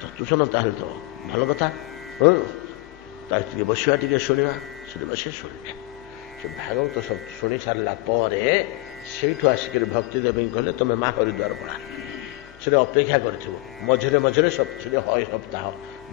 ଚତୁସନ ତାହେଲେ ତ ଭଲ କଥା। ତାହେଲେ ଟିକେ ବସିବା, ଟିକେ ଶୁଣିବା। ସେଠି ବସି ଶୁଣିଲେ, ସେ ଭାଗବତ ସବୁ ଶୁଣି ସାରିଲା ପରେ ସେଇଠୁ ଆସିକରି ଭକ୍ତି ଦେବୀ କହିଲେ ତମେ ମା ହରିଦ୍ୱାର ପଳା, ସେଠି ଅପେକ୍ଷା କରିଥିବ, ମଝିରେ ମଝିରେ ସେଠି ହଇ ସପ୍ତାହ,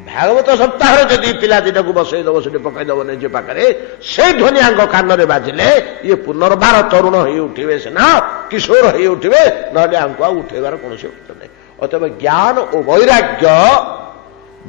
ଭାଗବତ ସପ୍ତାହରେ ଯଦି ପିଲା ଦିଟାକୁ ବସେଇଦବ ସେଠି ପକାଇଦବ ନିଜ ପାଖରେ, ସେଇ ଧ୍ୱନିଆଙ୍କ କାନରେ ବାଜିଲେ ଇଏ ପୁନର୍ବାର ତରୁଣ ହେଇ ଉଠିବେ ସିନା, କିଶୋର ହେଇ ଉଠିବେ, ନହେଲେ ଆଙ୍କୁ ଆଉ ଉଠେଇବାର କୌଣସି ଅର୍ଥ ନାହିଁ। ଅତଏବ ଜ୍ଞାନ ଓ ବୈରାଗ୍ୟ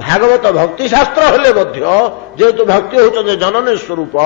ଭାଗବତ ଭକ୍ତି ଶାସ୍ତ୍ର ହେଲେ ମଧ୍ୟ ଯେହେତୁ ଭକ୍ତି ହେଉଛନ୍ତି ଜନନୀ ସ୍ୱରୂପ,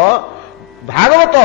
ଭାଗବତ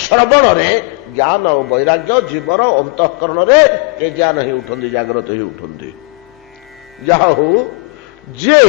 ଶ୍ରବଣରେ ଜ୍ଞାନ ଓ ବୈରାଗ୍ୟ ଜୀବର ଅନ୍ତଃକରଣରେ ଏ ଜ୍ଞାନ ହେଇ ଉଠନ୍ତି, ଜାଗ୍ରତ ହେଇ ଉଠନ୍ତି। ଯାହା ହଉ ଯେ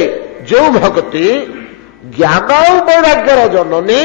ଯେଉଁ ଭକ୍ତି ଜ୍ଞାନ ଓ ବୈରାଗ୍ୟର ଜନନୀ,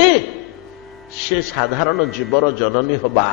ସେ ସାଧାରଣ ଜୀବର ଜନନୀ ହବା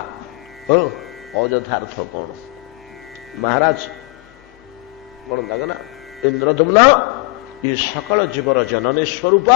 ଅଯଥାର୍ଥ କଣ? ମହାରାଜ କଣ ତାଙ୍କ ନା ଇନ୍ଦ୍ରଦ୍ୟୁମ୍ନ, ଏ ସକଳ ଜୀବର ଜନନୀ ସ୍ୱରୂପ,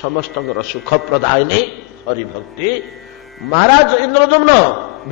ସମସ୍ତଙ୍କର ସୁଖ ପ୍ରଦାୟିନୀ ହରିଭକ୍ତି। ମହାରାଜ ଇନ୍ଦ୍ରଦ୍ୟୁମ୍ନ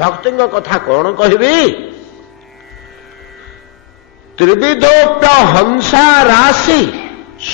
ଭକ୍ତିଙ୍କ କଥା କଣ କହିବି? ତ୍ରିବିଧୋପ୍ୟ ହଂସା ରାଶି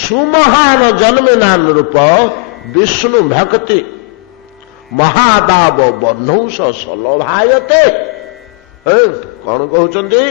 ସୁମହାନ ଜନ୍ମିନାନ ରୂପ ବିଷ୍ଣୁ ଭକ୍ତି ମହାଦାବ ବହ୍ନୌଷ ସଲଭାୟତେ। କଣ କହୁଛନ୍ତି?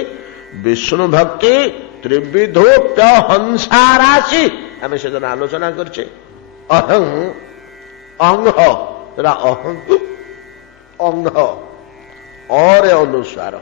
ବିଷ୍ଣୁ ଭକ୍ତି ତ୍ରିବିଧୋପ୍ୟ ହଂସା ରାଶି, ଆମେ ସେଦିନ ଆଲୋଚନା କରିଛେ। ଅହଂ ଅଙ୍ଗ ଅହଂ ଅଙ୍ଗ ଅରେ ଅନୁସାର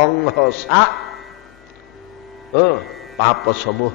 ଅଙ୍ଗ ସା ପାପ ସମୂହ।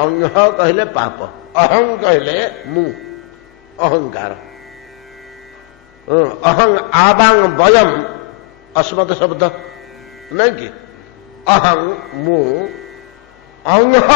ଅଙ୍ଗ କହିଲେ ପାପ, ଅହଂ କହିଲେ ମୁଁ, ଅହଙ୍କାର। ଅହଂ ଆବାଙ୍ଗ ବୟମ୍ ଅସ୍ମତ ଶବ୍ଦ ନାଇଁ କି? ଅହଂ ମୁଁ, ଅଙ୍ଗ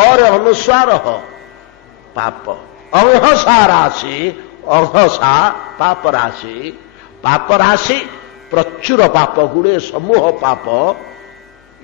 ଅରେ ଅନୁସାର ପାପ, ଅଂହସା ରାଶି, ଅଂହସା ପାପ ରାଶି। ପାପ ରାଶି ପ୍ରଚୁର ପାପ ଗୁଡେ, ସମୂହ ପାପ।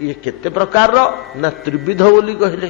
ଇଏ କେତେ ପ୍ରକାରର ନା ତ୍ରିବିଧ ବୋଲି କହିଲେ।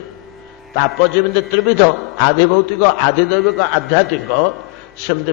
ପାପ ଯେମିତି ତ୍ରିବିଧ, ଆଧି ଭୌତିକ, ଆଧି ଦୈବିକ, ଆଧ୍ୟାତ୍ମିକ, ସେମିତି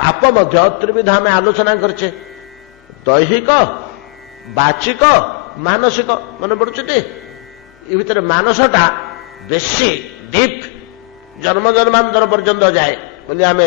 ପାପ ମଧ୍ୟ ତ୍ରିବିଧ ଆମେ ଆଲୋଚନା କରିଛେ। ଦୈହିକ, ବାଚିକ, ମାନସିକ। ମନେ ପଡୁଛନ୍ତି? ଏ ଭିତରେ ମାନସଟା ବେଶୀ ଡିପ୍, ଜନ୍ମ ଜନ୍ମାନ୍ତର ପର୍ଯ୍ୟନ୍ତ ଯାଏ ବୋଲି ଆମେ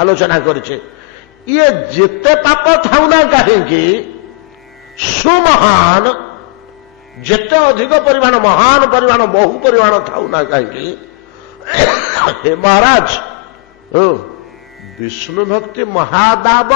ଆଲୋଚନା କରିଛେ। ଇଏ ଯେତେ ପାପ ଥାଉନା କାହିଁକି, ସୁମହାନ, ଯେତେ ଅଧିକ ପରିମାଣ, ମହାନ ପରିମାଣ, ବହୁ ପରିମାଣ ଥାଉନା କାହିଁକି, ହେ ମହାରାଜ ବିଷ୍ଣୁ ଭକ୍ତି ମହାଦାବ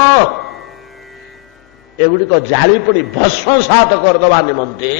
ଏଗୁଡ଼ିକ ଜାଳି ପୋଡ଼ି ଭସ୍ମସାତ କରିଦେବା ନିମନ୍ତେ,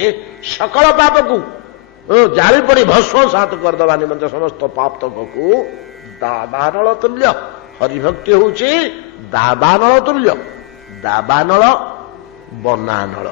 ସକଳ ପାପକୁ ଜାଳି ପୋଡ଼ି ଭସ୍ମସାତ କରିଦେବା ନିମନ୍ତେ, ସମସ୍ତ ପାପକୁ ଦାବାନଳ ତୁଲ୍ୟ। ହରିଭକ୍ତି ହଉଛି ଦାବାନଳ ତୁଲ୍ୟ। ଦାବାନଳ, ବନାନଳ,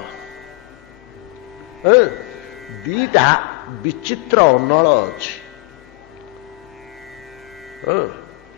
ଦିଟା ବିଚିତ୍ର ଅନଳ ଅଛି।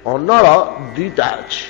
ଅନଳ ଦିଟା ଅଛି।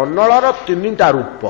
ଅନଳର ତିନିଟା ରୂପ,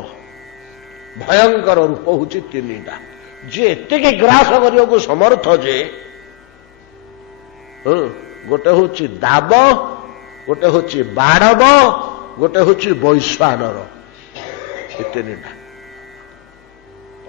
ଭୟଙ୍କର ରୂପ ହଉଛି ତିନିଟା, ଯେ ଏତିକି ଗ୍ରାସ କରିବାକୁ ସମର୍ଥ ଯେ ଗୋଟେ ହଉଛି ଦାବ, ଗୋଟେ ହଉଛି ବାଡ଼ବ, ଗୋଟେ ହଉଛି ବୈଶ୍ୱାନର। ଏ ତିନିଟା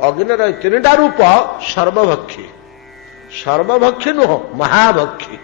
ଅଗ୍ନିର ଏ ତିନିଟା ରୂପ ସର୍ବଭକ୍ଷୀ। ସର୍ବଭକ୍ଷୀ ନୁହଁ, ମହାଭକ୍ଷୀ।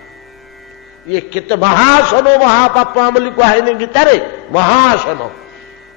ଇଏ କେତେ ମହାସନ ମହାପାପ ବୋଲି କୁହାହେଇନି ଗୀତାରେ? ମହାସନ।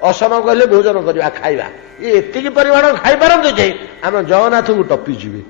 ଅସନ କହିଲେ ଭୋଜନ କରିବା, ଖାଇବା। ଇଏ ଏତିକି ପରିମାଣ ଖାଇପାରନ୍ତି ଯେ ଆମେ ଜଗନ୍ନାଥଙ୍କୁ ଟପିଯିବେ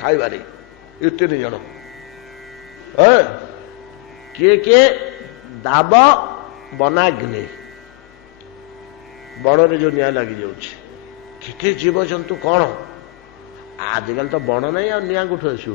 ଖାଇବାରେ। ଏ ତିନି ଜଣ କିଏ କିଏ? ଦାବ, ବନାଗ୍ନି, ବଣରେ ଯୋଉ ନିଆଁ ଲାଗିଯାଉଛି। କେତେ ଜୀବଜନ୍ତୁ କଣ! ଆଜିକାଲି ତ ବଣ ନାହିଁ, ଆଉ ନିଆଁ କୋଠୁ ଆସିବ?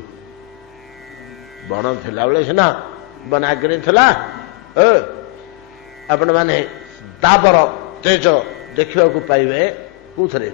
ବଣ ଥିଲାବେଳେ ସିନା ବନାଗ୍ନି ଥିଲା। ଆପଣମାନେ ଦାବର ତେଜ ଦେଖିବାକୁ ପାଇବେ କୋଉଥିରେ?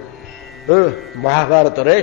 ମହାଭାରତରେ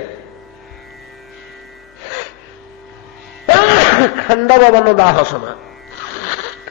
ଖାଣ୍ଡବ ବନ ଦାହ ସମା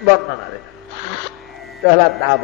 ବର୍ଣ୍ଣନାରେ ହେଲା ଦାବ।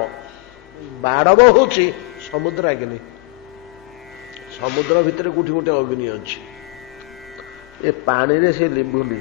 ବାଡ଼ବ ହଉଛି ସମୁଦ୍ର ଅଗ୍ନି। ସମୁଦ୍ର ଭିତରେ କୋଉଠି ଗୋଟେ ଅଗ୍ନି ଅଛି, ଏ ପାଣିରେ ସେ ଲିଭୁନି।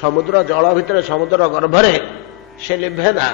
ସମୁଦ୍ର ଜଳ ଭିତରେ, ସମୁଦ୍ର ଗର୍ଭରେ ସେ ଲିଭେ ନା,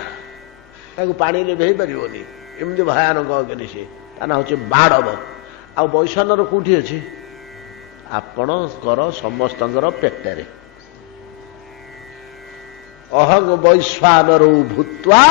ତାକୁ ପାଣି ଲିଭେଇ ପାରିବନି। ଏମିତି ଭୟାନକ ଅଗ୍ନି ସେ, ତା ନାଁ ହଉଛି ବାଡ଼ବ। ଆଉ ବୈଶ୍ୱାନର କୋଉଠି ଅଛି? ଆପଣଙ୍କର ସମସ୍ତଙ୍କର ପେଟରେ। ଅହଂ ବୈଶ୍ୱାନର ଭୂତ୍ୱା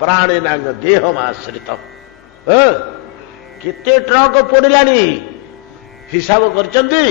ପ୍ରାଣୀନାଙ୍ଗ ଦେହମାଶ୍ରିତ। କେତେ ଟ୍ରକ ପୋଡ଼ିଲାଣି ହିସାବ କରିଛନ୍ତି?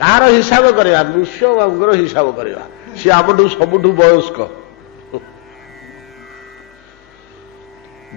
କାହାର ହିସାବ କରିବା? ନୃସିଂହବାବୁଙ୍କର ହିସାବ କରିବା। ସିଏ ଆମଠୁ ସବୁଠୁ ବୟସ୍କ।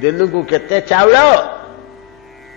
ଦିନକୁ କେତେ ଚାଉଳ,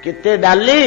କେତେ ଡାଲି,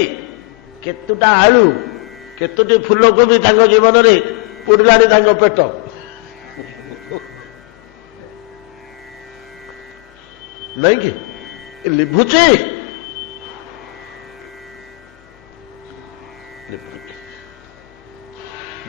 କେତୁଟା ଆଳୁ, କେତୋଟି ଫୁଲକୋବି ତାଙ୍କ ଜୀବନରେ ପୋଡ଼ିଲାଣି ତାଙ୍କ ପେଟ। ନାଇଁ କି? ଲିଭୁଛି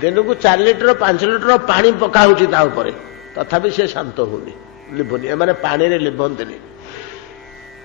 ଦିନକୁ 4 ଲିଟର 5 ଲିଟର ପାଣି ପକା ହଉଛି ତା ଉପରେ, ତଥାପି ସେ ଶାନ୍ତ ହଉନି, ଲିଭୁନି। ଏମାନେ ପାଣିରେ ଲିଭନ୍ତିନି,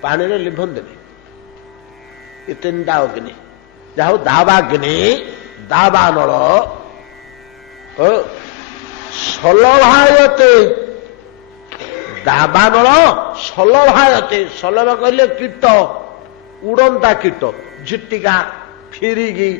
ପାଣିରେ ଲିଭନ୍ତିନି। ଏ 3ଟା ଅଗ୍ନି, ଯାହା ହଉ ଦାବାଗ୍ନି, ଦାବାନଳ, ସଲଭାୟତେ। ଦାବାନଳ ସଲଭାୟତେ। ସଲଭ କହିଲେ କୀଟ, ଉଡ଼ନ୍ତା କୀଟ, ଝିଟିକା, ଫିରିଗି,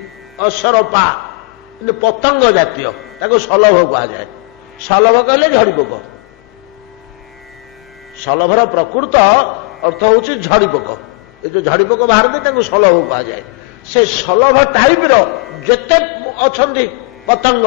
ଅସରପା, ପତଙ୍ଗ ଜାତୀୟ, ତାକୁ ସଲଭ କୁହାଯାଏ। ସଲଭ କହିଲେ ଝଡିପୋକ। ସଲଭର ପ୍ରକୃତ ଅର୍ଥ ହଉଛି ଝଡିପୋକ। ଏ ଯୋଉ ଝଡିପୋକ ବାହାରନ୍ତି ତାଙ୍କୁ ସଲଭ କୁହାଯାଏ। ସେ ସଲଭ ଟାଇପର ଯେତେ ଅଛନ୍ତି ପତଙ୍ଗ,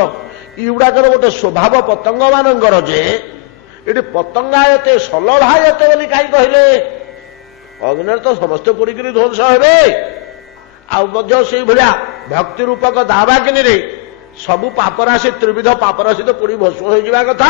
ଏଗୁଡାକର ଗୋଟେ ସ୍ୱଭାବ ପତଙ୍ଗ ମାନଙ୍କର ଯେ ଏଠି ପତଙ୍ଗାୟତେ ସଲଭାୟତେ ବୋଲି କାହିଁ କହିଲେ? ଅଗ୍ନିରେ ତ ସମସ୍ତେ ପୋଡ଼ିକିରି ଧ୍ୱଂସ ହେବେ, ଆଉ ମଧ୍ୟ ସେଇଭଳିଆ ଭକ୍ତି ରୂପକ ଦାବାଗ୍ନିରେ ସବୁ ପାପରାଶି, ତ୍ରିବିଧ ପାପରାଶି ତ ପୋଡ଼ି ଭସ୍ମ ହୋଇଯିବା କଥା।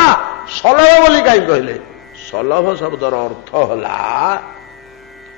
ସଲଭ ବୋଲି କାହିଁ କହିଲେ? ସଲଭ ଶବ୍ଦର ଅର୍ଥ ହେଲା,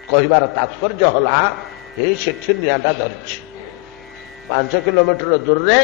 କହିବାର ତାତ୍ପର୍ଯ୍ୟ ହେଲା, ଏଇ ସେଠି ନିଆଁଟା ଧରିଛି 5 କିଲୋମିଟର ଦୂରରେ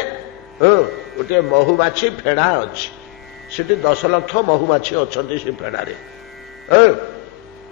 ଗୋଟିଏ ମହୁମାଛି ଫେଣା ଅଛି। ସେଠି 10 ଲକ୍ଷ ମହୁମାଛି ଅଛନ୍ତି ସେ ଫେଣାରେ।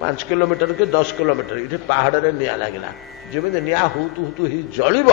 5 କିଲୋମିଟର କି 10 କିଲୋମିଟର ଏଠି ପାହାଡରେ ନିଆଁ ଲାଗିଲା। ଯେମିତି ନିଆଁ ହୁତୁ ହୁତୁ ହେଇ ଜଳିବ,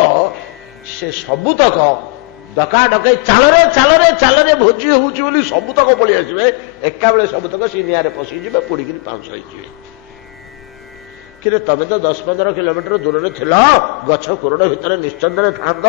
ସେ ସବୁତକ ଡକା ଡକେଇ ଚାଲରେ ଚାଲରେ ଚାଲରେ ଭୋଜି ହଉଛି ବୋଲି ସବୁତକ ପଳେଇ ଆସିବେ। ଏକାବେଳେ ସବୁତକ ସେ ନିଆଁରେ ପଶିଯିବେ, ପୋଡ଼ିକିରି ପାଉଁଶ ହେଇଯିବେ। କିନ୍ତୁ ତମେ ତ 10-15 କିଲୋମିଟର ଦୂରରେ ଥିଲ, ଗଛ କୋରଡ଼ ଭିତରେ ନିଶ୍ଚିନ୍ତରେ ଥାନ୍ତ,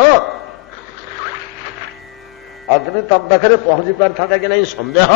ଅଗ୍ନି ତମ ପାଖରେ ପହଞ୍ଚି ପାରିଥାନ୍ତା କି ନାହିଁ ସନ୍ଦେହ।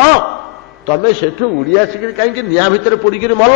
ତମେ ସେଠୁ ଉଡ଼ି ଆସିକିରି କାହିଁକି ନିଆଁ ଭିତରେ ପୋଡ଼ିକିରି ମଲ?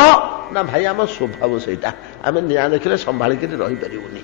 ନା ଭାଇ, ଆମ ସ୍ୱଭାବ ସେଇଟା, ଆମେ ନିଆଁ ଦେଖିଲେ ସମ୍ଭାଳିକିରି ରହିପାରିବୁନି,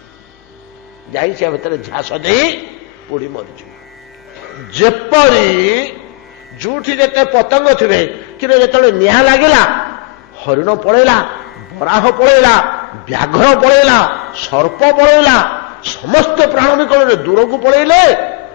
ଯାଇ ସେ ଭିତରେ ଝାସ ଦେଇ ପୋଡ଼ି ମରିଯିବ। ଯେପରି ଯୋଉଠି ଯେତେ ପତଙ୍ଗ ଥିବେ, କିନ୍ତୁ ଯେତେବେଳେ ନିଆଁ ଲାଗିଲା, ହରିଣ ପଳେଇଲା, ବରାହ ପଳେଇଲା, ବ୍ୟାଘ୍ର ପଳେଇଲା, ସର୍ପ ପଳେଇଲା, ସମସ୍ତ ପ୍ରାଣ ବିକଳରେ ଦୂରକୁ ପଳେଇଲେ।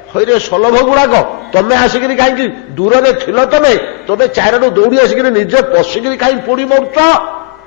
ହଇରେ ସଲଭ ଗୁଡାକ, ତମେ ଆସିକିରି କାହିଁକି ଦୂରରେ ଥିଲ? ତମେ ତମେ ଚାରିଆଡୁ ଦୌଡ଼ି ଆସିକିରି ନିଜେ ପଶିକିରି କାହିଁକି ପୋଡ଼ି ମରୁଛ?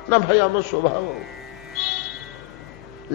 ନା ଭାଇ, ଆମ ସ୍ୱଭାବ,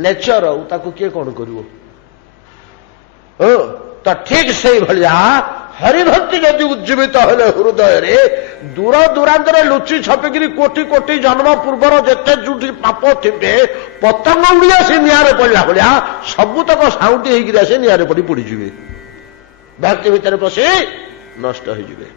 ନେଚର, ତାକୁ କିଏ କଣ କରିବ? ତ ଠିକ ସେଇଭଳିଆ ହରିଭକ୍ତି ଯଦି ଉଜ୍ଜୀବିତ ହେଲେ ହୃଦୟରେ, ଦୂର ଦୂରାନ୍ତରେ ଲୁଚି ଛପିକିରି କୋଟି କୋଟି ଜନ୍ମ ପୂର୍ବର ଯେତେ ଯୋଉଠି ପାପ ଥିବେ, ପତଙ୍ଗ ଉଡ଼ି ଆସି ନିଆଁରେ ପଡ଼ିଲା ଭଳିଆ ସବୁତକ ସାଉଁଟି ହେଇକିରି ଆସି ନିଆଁରେ ପଡ଼ି ପୋଡ଼ିଯିବେ, ଭକ୍ତି ଭିତରେ ପଶି ନଷ୍ଟ ହେଇଯିବେ।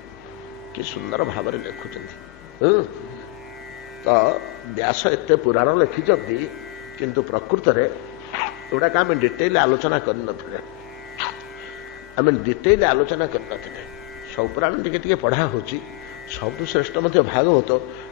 କି ସୁନ୍ଦର ଭାବରେ ଲେଖୁଛନ୍ତି। ତ ବ୍ୟାସ ଏତେ ପୁରାଣ ଲେଖିଛନ୍ତି, କିନ୍ତୁ ପ୍ରକୃତରେ ଏଗୁଡ଼ାକ ଆମେ ଡିଟେଲ ଆଲୋଚନା କରିନଥିଲେ। ଆମେ ଡିଟେଲ ଆଲୋଚନା କରିନଥିଲେ। ସବୁ ପୁରାଣ ଟିକେ ଟିକେ ପଢ଼ା ହେଉଛି, ସବୁଠୁ ଶ୍ରେଷ୍ଠ ମଧ୍ୟ ଭାଗବତ,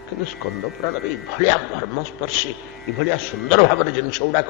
କିନ୍ତୁ ସ୍କନ୍ଦ ପୁରାଣରେ ଏଭଳିଆ ମର୍ମସ୍ପର୍ଶୀ, ଏଭଳିଆ ସୁନ୍ଦର ଭାବରେ ଜିନିଷ ଗୁଡ଼ାକ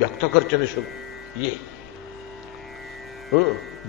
ବ୍ୟକ୍ତ କରିଛନ୍ତି ସବୁ ଇଏ,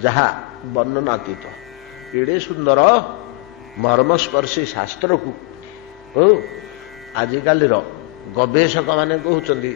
ଯାହା ବର୍ଣ୍ଣନାତୀତ। ଏଡ଼େ ସୁନ୍ଦର ମର୍ମସ୍ପର୍ଶୀ ଶାସ୍ତ୍ରକୁ ଆଜିକାଲିର ଗବେଷକ ମାନେ କହୁଛନ୍ତି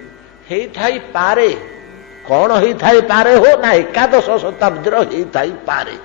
ହେଇଥାଇପାରେ। କଣ ହେଇଥାଇପାରେ? ହୋ ନା, 11ଶ ଶତାବ୍ଦୀର ହେଇଥାଇପାରେ।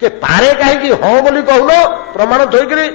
ଯେ ପାରେ କାହିଁକି ହଁ ବୋଲି କହୁନ ପ୍ରମାଣ ଥୋଇକିରି?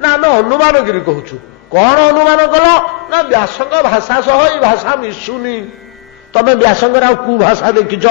ନା ଆମେ ଅନୁମାନକିରି କହୁଛୁ। କଣ ଅନୁମାନ କଲ? ନା ବ୍ୟାସଙ୍କ ଭାଷା ସହ ଏଇ ଭାଷା ମିଶୁନି। ତମେ ବ୍ୟାସଙ୍କର ଆଉ କୋଉ ଭାଷା ଦେଖିଛ?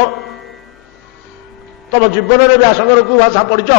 ତମ ଜୀବନରେ ବ୍ୟାସଙ୍କର କୋଉ ଭାଷା ପଢିଛ?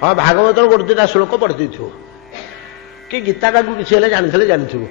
ହଁ, ଭାଗବତର ଗୋଟେ ଦିଟା ଶ୍ଲୋକ ପଢି ଦେଇଥିବ, କି ଗୀତାଟାକୁ କିଛି ହେଲେ ଜାଣିଥିଲେ ଜାଣିଥିବ।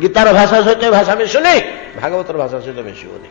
ଗୀତାର ଭାଷା ସହିତ ଭାଷା ମିଶୁନି, ଭାଗବତର ଭାଷା ସହିତ ମିଶିବନି।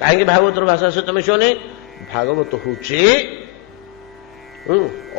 କାହିଁକି ଭାଗବତର ଭାଷା ସହିତ ମିଶିବନି? ଭାଗବତ ହଉଛି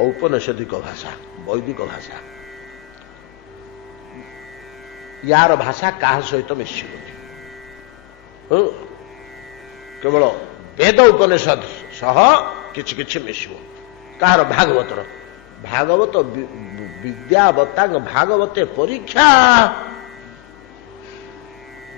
ଔପନିଷଦିକ ଭାଷା, ବୈଦିକ ଭାଷା। यार भाषा क्या सहित मिशिबनी केवल वेद उपनिषद सह किछि किछि मिशिब कहार भागवतर भागवत विद्यावता भागवते परीक्षा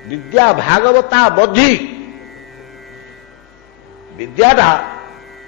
विद्या भागवता बधी विद्याटा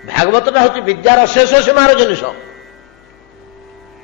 भागवतटा हूँ विद्यार शेष सीमार जिनिष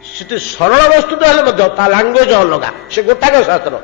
से सरल वस्तुटा हेल्ले ता लांगुएज अलगा से गोटाक शास्त्र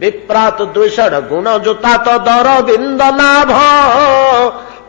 विप्रात द्वेषण गुण जोता तो दर बिंद नाभ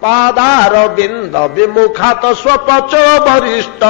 पादार बिंद विमुखात स्वपच वरिष्ठ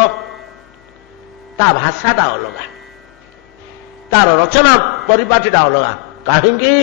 ता भाषाटा अलगा तार रचना परिपाटीटा अलगा कहीं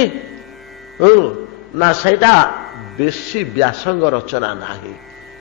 ना सेटा बेसी व्यासंग रचना नाही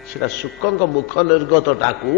सेटा शुकंग मुख निर्गतटाकू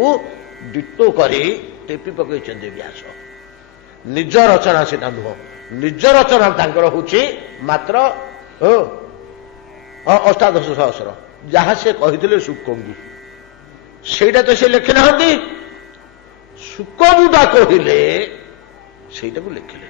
डिटो करी टेपी पकईचंदी व्यास निज रचना सेटा नुह निज रचना तांकर होची मात्र अष्टादश सहस्र जहाँ से कही शुकंगु सेटा तो से लिखि ना शुकंगुटा कहले सेटा को लिखिले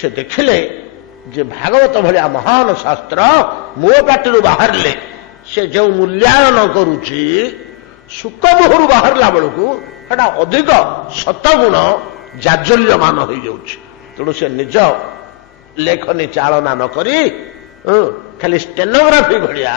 से देखिले जे भागवत भलिया महान शास्त्र मो पाटी बाहर से जो मूल्यांकन करुची शुकमुहर बाहरला बेलू सेटा अधिक शतगुण जाज्वल्यमान हो जाऊँ तेणु से निज लेखनी चालना न करी खाली स्टेनोग्राफी भलिया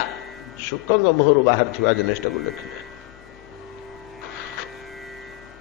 शुकंग मुहर बाहर थिबा जिनिसटा को लिखिले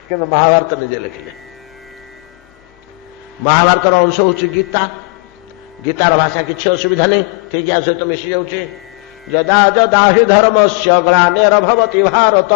कि महाभारत निजे लिखिले महाभारत अंश हूँ गीता गीतार भाषा किसी असुविधा नहीं ठीक है सहित मिशी जाऊे जदा जदा हि धर्म से ग्लानिर्भवति भारत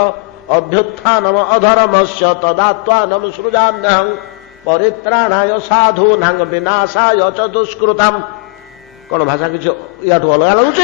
अभ्युत्थानम अधर्मस्य तदात्वानम सृजाम्यहं परित्राणाय साधूनां विनाशाय च दुष्कृताम् कौन भाषा किसी या अलग लगुच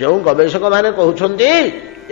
जो गवेषक मैंने कहते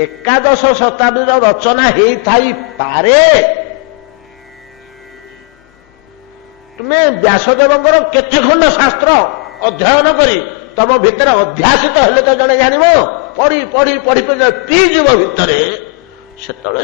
एकादश शताब्दी रचना हो थाई पारे तुम्हें व्यासदेवंकर केते खंड शास्त्र अध्ययन करी तुम भितर अध्यासित हेले तो जड़े जान पढ़ी पढ़ी पढ़ी पीजीव भितर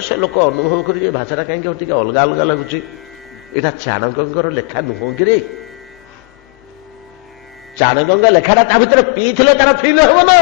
से लोक अनुभव कर भाषाटा कहीं अलग अलग लगुच यहाँ चाणक्यर लेखा नुह कि चाणक्य लेखाटा ता भितर पीले तार फिल हे ना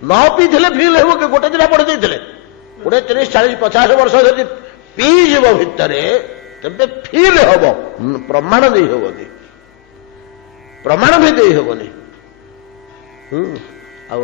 न पीले फिल हे कि गोटे दिना पढ़ी देते 20, 30, 40, 50 वर्ष धरी पीजीव भितर तेरे फिल हम प्रमाण दे हेनी प्रमाण भी दे हेनी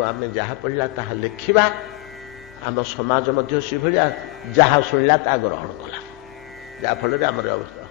आम जहाँ पढ़ला ताहा लिखा आम समाज मध्य से भाया जहाँ शुणला ता ग्रहण कला जहाँफल आम अवस्था हो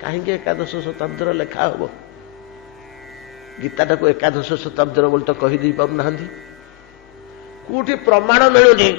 कहीं एकादश शताब्दी लेखा हम गीताटा को एकादश शताब्दी बोली तो कहीदे पाना कौटी प्रमाण मिलूनी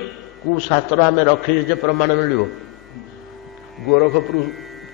कौ शास्त्र आम रखी प्रमाण मिल गोरखपुर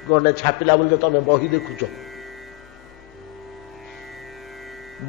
गंडे छापिला बोलते तुम बही देखुच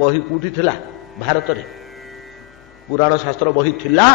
बही कौटी थिला भारत रे पुराण शास्त्र बही थिला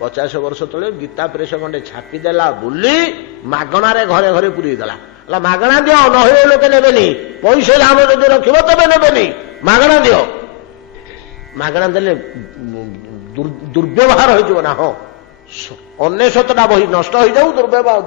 50 वर्ष तले गीता प्रेस गंडे छापिदेला बोली मागणारे घरे घरे पुरी देला मागणा दियो न लोके नेबेनी पैसा दाम जदि रखिब तबे नेबेनी मागणा दियो मागणा देले दुर्व्यवहार हो ना हाँ 99टा बही नष्ट हो जाऊ दुर्व्यवहार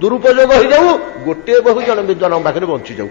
दुरुपयोग हो जाऊ गोटे बही जन विद्वान पाखे बंची जाऊ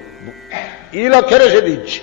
ई लक्ष्य से दीची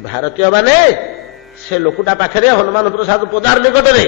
भारतीय माने से लोकटा पाखे हनुमान प्रसाद पदार निकटने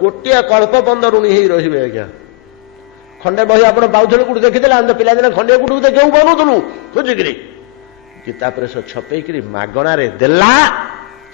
कोटिया कल्प 15 ऋणी ही रही आज्ञा खंडे बही आप पाऊे कौट देखीदे पिलादिने खंडे कौट देखा बनूलु खोजिकी गीता प्रेस छपेक मागणारे देला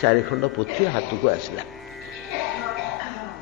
4 खंड पोथी हाथ को आसला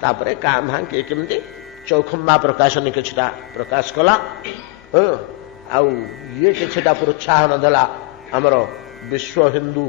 तापरे का भां किए केमती चौखम्बा प्रकाशन किछटा प्रकाश कला आउ ये किछटा प्रोत्साहन देला आमर विश्व हिंदू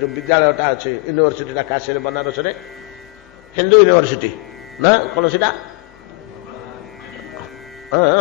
जो विद्यालयटा अच्छे यूनिवर्सिटी काशी बनारस रे हिंदू यूनिवर्सिटी ना कौन सीटा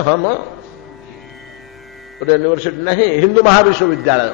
हम गोटे यूनिवर्सिटी नहीं हिंदू महाविश्वविद्यालय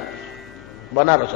बनारस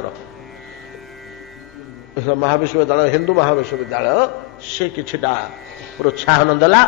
महाविश्वविद्यालय हिंदू महाविश्वविद्यालय से किछटा प्रोत्साहन देला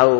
आउ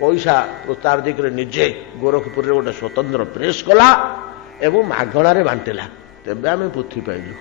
पैसा प्रोत्साहन देकर निजे गोरखपुर रे गोटे स्वतंत्र प्रेस कला एवं मागणारे बांटिला तेबे आम पोथी पाइलु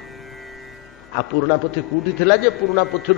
आ पुराणा पोथी कोठी थिला जे पुराणा पोथी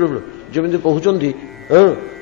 जेमिति कहउचंदी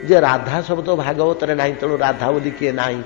जे राधा शब्द भागवत रे नाही तेणु राधा बोली किए नाही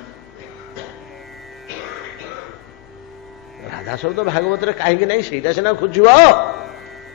राधा शब्द भागवत रे काहे नहीं सेटा सिना खोजिब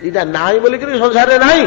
इटा नाही बोली कि संसार रे नाही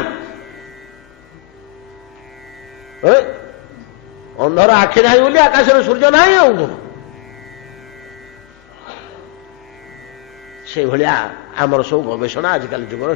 अंधर आखि नाही बोली आकाश रे सूर्य नाही से भलिया आमर सब गवेषणा आजिकल जुग हो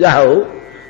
जा हो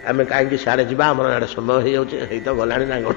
आम कहीं सियाड़े जा आम आड़े समय हो तो गला ना गण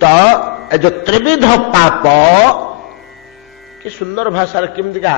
तो जो त्रिविध पाप कि सुंदर भाषा केमतिका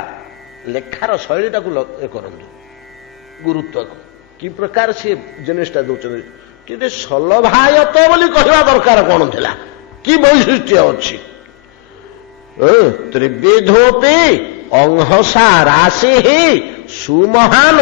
लेखार शैलीटा को करूँ गुरुत्व को कि प्रकार सी जिनिसटा दौरान कि सलभायत बोली कहवा दरकार कौन थिला कि वैशिष्ट्य अच्छी त्रिविधोपि अंहसा राशि ही सुमहान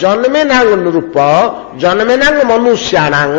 जन्मेनांग नृप जन्मेनांग मनुष्याणांग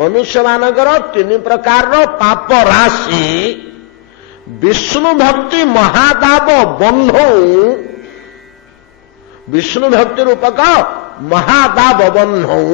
मनुष्य मानकर 3 प्रकार पाप राशि विष्णु भक्ति महादाब बन्धौ विष्णु भक्ति रूपक महादाब बन्धौ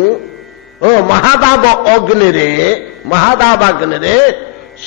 महादाब अग्नि रे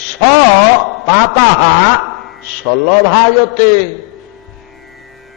स पापा सलभायते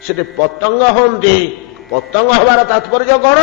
से पतंग हंती पतंग हबार तात्पर्य कौन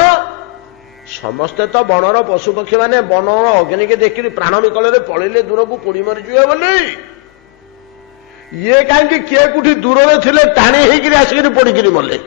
समस्ते तो बनर पशुपक्षी माने बनर अग्नि के देखिए प्राण विकल पड़े दूर को पोड़ी मरीजे बोली ये कहीं किए कोठी दूर थे टाणी होकर आसिक पड़िकी मले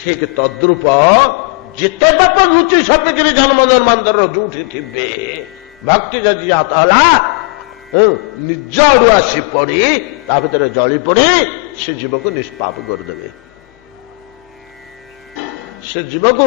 ठीक तद्रूप जिते पाप रुचि सपिकी जन्म जन्मांतर जो थे भक्ति जदि जाता निज आड़ू आसी पड़ी ता भीतर जली पड़ी से जीव को निष्पाप करदे से जीव को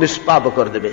निष्पाप करदे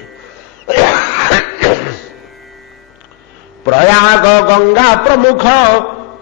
प्रयाग गंगा प्रमुख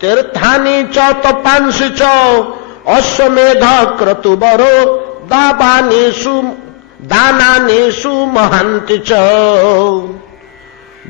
तीर्थानी च तपांसी च अश्वमेध क्रतुबरो दानानीषु महांति च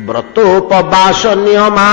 व्रतोपवास नियमा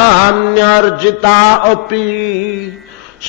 सहस्रान्यर्जिता अपि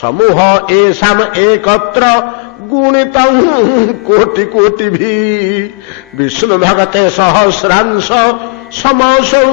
समूह एषाम एकत्र गुणितं कोटि कोटि भी विष्णु भगते सहस्रांश समसौ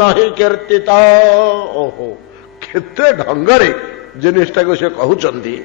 नहीं कीर्तित ओहो केते ढंगरे जिनिसटा को से कहउचंदी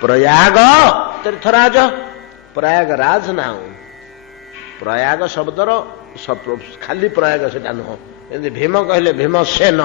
प्रयाग तीर्थराज प्रयागराज ना प्रयाग शब्दर खाली प्रयाग से नुह भीम कहले भीमसेन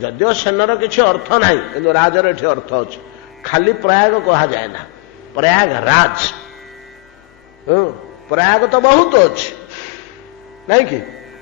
जदिव सेनर किसी अर्थ ना कि राजर ये अर्थ अच्छे खाली प्रयाग कह जाए ना प्रयागराज प्रयाग तो बहुत अच्छे नहीं कि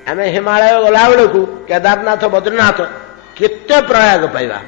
आम हिमालय गला बेलू केदारनाथ बद्रीनाथ केते प्रयाग पाइबा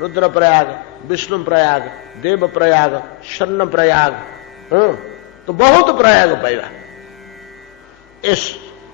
रुद्र प्रयाग विष्णु प्रयाग देव प्रयाग स्वर्ण प्रयाग तो बहुत प्रयाग पाइबा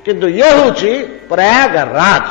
किंतु ये हूँ प्रयागराज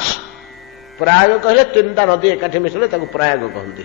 प्रयाग कहले 3टा नदी एकाठी मिसले प्रयाग कहते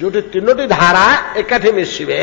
जो 3टी धारा एकाठी मिसवे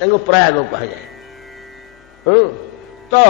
प्रयाग कह जाए तो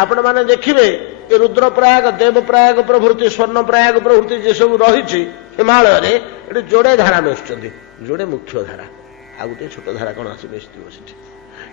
आपण माने देखिए ये रुद्र प्रयाग देव प्रयाग प्रभृति स्वर्ण प्रयाग प्रभृति जे सब रही हिमालय ये जोड़े धारा मिशुंट जोड़े मुख्य धारा आ गोटे छोट धारा कौन आसी मिशुट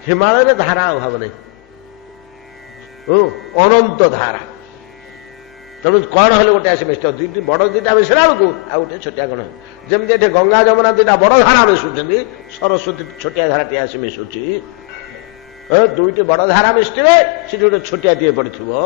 हिमालय धारा अभाव नहीं अनंत धारा तेणु कौन हेल्ले गोटे आसी मिशुट दुईटी बड़ 2टा मिसला बेलू आ गोटे छोटिया कौन जमी ये गंगा जमुना 2टा बड़ धारा मिशुंट सरस्वती छोटिया धारा टी आसी मिशुची 2टी बड़ धारा मिशे से गोटे छोटिया टे पड़ो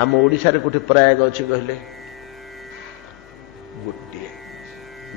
आम ओडिशा रे कोठी प्रयाग अच्छी कहले गोटे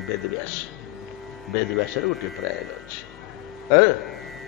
वेदव्यास गोटे प्रयाग अच्छी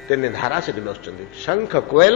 3 धारा से बसुँच शंख कोयल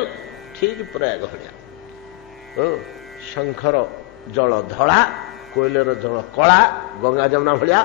ठीक प्रयाग भाया शंखर जल धड़ा कोयलर जल कला गंगा जमुना भाया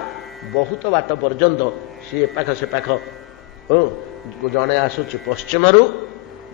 बहुत बाट पर्यंत सी पाख से पाख जड़े आसुच पश्चिम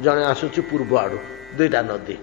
जड़े आसुच पूर्व आड़ू 2टा नदी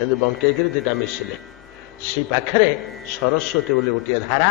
एमती बंकई 2टा मिसिले सी पाखे सरस्वती बोली गोटे धारा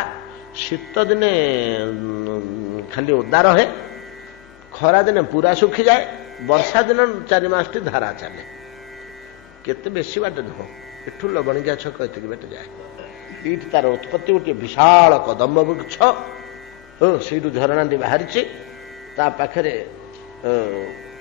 शीत दिने खाली ओदा रहे खरा दिने पूरा सुखी जाए वर्षा दिन 4 मासटी धारा चले केते बेसी बाट नुह एठू लबणिया छक एतिक बेट जाए ଏଇଠି ତାର ଉତ୍ପତ୍ତି ଗୋଟିଏ ବିଶାଳ କଦମ୍ବ ବୃକ୍ଷ, ସେଇଠୁ ଝରଣାଟି ବାହାରିଛି, ତା ପାଖରେ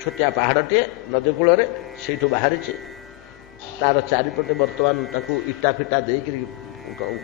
ଛୋଟିଆ ପାହାଡ଼ଟିଏ ନଦୀ କୂଳରେ ସେଇଠୁ ବାହାରିଛି। ତାର ଚାରିପଟେ ବର୍ତ୍ତମାନ ତାକୁ ଇଟା ଫିଟା ଦେଇକିରି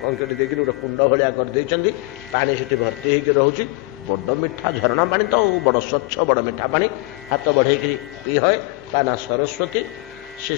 କଂକ୍ରିଟ ଦେଇକିରି ଗୋଟେ କୁଣ୍ଡ ଭଳିଆ କରିଦେଇଛନ୍ତି। ପାଣି ସେଠି ଭର୍ତ୍ତି ହେଇକି ରହୁଛି। ବଡ଼ ମିଠା ଝରଣା ପାଣି ତ, ବଡ଼ ସ୍ୱଚ୍ଛ ବଡ଼ ମିଠା ପାଣି, ହାତ ବଢ଼େଇକିରି ପିଇ ହୁଏ। ତା ନା ସରସ୍ୱତୀ।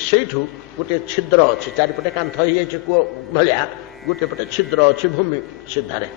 ସେଇଠୁ ଗୋଟିଏ ଛିଦ୍ର ଅଛି, ଚାରିପଟେ କାନ୍ଥ ହେଇଯାଇଛି କୂଅ ଭଳିଆ, ଗୋଟିଏ ପଟେ ଛିଦ୍ର ଅଛି ଭୂମି ସିଧାରେ।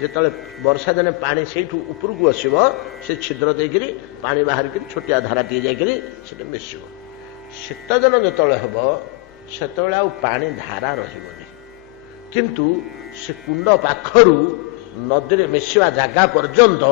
ଯେତେବେଳେ ବର୍ଷା ଦିନେ ପାଣି ସେଇଠୁ ଉପରକୁ ଆସିବ, ସେ ଛିଦ୍ର ଦେଇକିରି ପାଣି ବାହାରିକିରି ଛୋଟିଆ ଧାରାଟିଏ ଯାଇକିରି ସେଠି ମିଶିବ। ଶୀତଦିନ ଯେତେବେଳେ ହେବ ସେତେବେଳେ ଆଉ ପାଣି ଧାରା ରହିବନି, କିନ୍ତୁ ସେ କୁଣ୍ଡ ପାଖରୁ ନଦୀରେ ମିଶିବା ଜାଗା ପର୍ଯ୍ୟନ୍ତ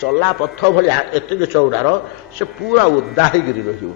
ଚଲା ପଥ ଭଳିଆ ଏତିକି ଚଉଡ଼ାର ସେ ପୁରା ଓଦା ହେଇକିରି ରହିବ।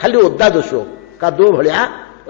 ଖାଲି ଓଦା ଦୋଷ କାଦୁଅ ଭଳିଆ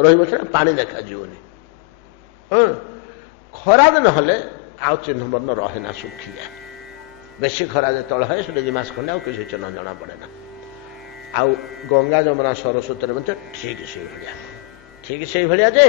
ରହିବ, ସେଟା ପାଣି ଦେଖାଯିବନି। ଖରାଦିନ ହେଲେ ଆଉ ଚିହ୍ନ ବର୍ଣ୍ଣ ରହେ ନା, ଶୁଖିଯାଏ। ବେଶୀ ଖରା ଯେତେବେଳେ ହୁଏ ସେଟା 2 ମାସ ଖଣ୍ଡେ ଆଉ କିଛି ଚିହ୍ନ ଜଣା ପଡ଼େ ନା। ଆଉ ଗଙ୍ଗା ଯମୁନା ସରସ୍ୱତୀରେ ମଧ୍ୟ ଠିକ୍ ସେଇଭଳିଆ, ଠିକ୍ ସେଇଭଳିଆ ଯେ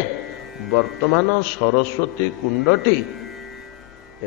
ବର୍ତ୍ତମାନ ସରସ୍ୱତୀ କୁଣ୍ଡଟି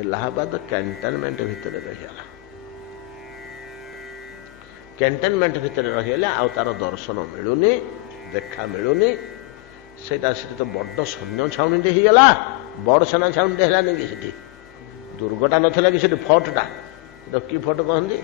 ଏଲାହାବାଦ କ୍ୟାଣ୍ଟନମେଣ୍ଟ ଭିତରେ ରହିଗଲା। କ୍ୟାଣ୍ଟନମେଣ୍ଟ ଭିତରେ ରହିଗଲେ ଆଉ ତାର ଦର୍ଶନ ମିଳୁନି, ଦେଖା ମିଳୁନି। ସେଇଟା ସେଠି ତ ବଡ଼ ସୈନ୍ୟ ଛାଉଣୀଟେ ହେଇଗଲା, ବଡ଼ ସେନା ଛାଉଣୀଟେ ହେଲାନି କି ସେଠି? ଦୁର୍ଗଟା ନଥିଲା କି ସେଠି? ଫୋର୍ଟଟା, କି ଫୋର୍ଟ କହନ୍ତି?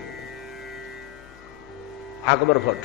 ଆକବର ଫୋର୍ଟ।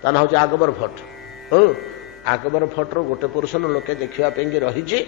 ତା ନାଁ ହେଉଛି ଆକବର ଫୋର୍ଟ। ଆକବର ଫୋର୍ଟର ଗୋଟେ ପୋର୍ସନ ଲୋକେ ଦେଖିବା ପାଇଁକି ରହିଛି।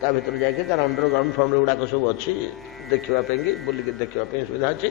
ତା ଭିତରେ ଯାଇକି ତାର ଅଣ୍ଡରଗ୍ରାଉଣ୍ଡ ଫଣ୍ଡ ଗୁଡ଼ାକ ସବୁ ଅଛି, ଦେଖିବା ପାଇଁକି, ବୁଲିକି ଦେଖିବା ପାଇଁ ସୁବିଧା ଅଛି।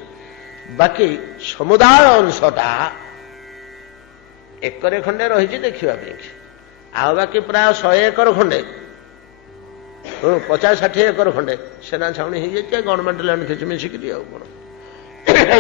ବାକି ସମୁଦାୟ ଅଂଶଟା 1 ଏକର ଖଣ୍ଡେ ରହିଛି ଦେଖିବା ପାଇଁକି। ଆଉ ବାକି ପ୍ରାୟ 100 ଏକର ଖଣ୍ଡେ, 50-60 ଏକର ଖଣ୍ଡେ ସେନା ଛାଉଣୀ ହେଇଯାଇଛି। ଗଭର୍ଣ୍ଣମେଣ୍ଟ ଲ୍ୟାଣ୍ଡ କିଛି ମିଶିକିରି ଆଉ କ'ଣ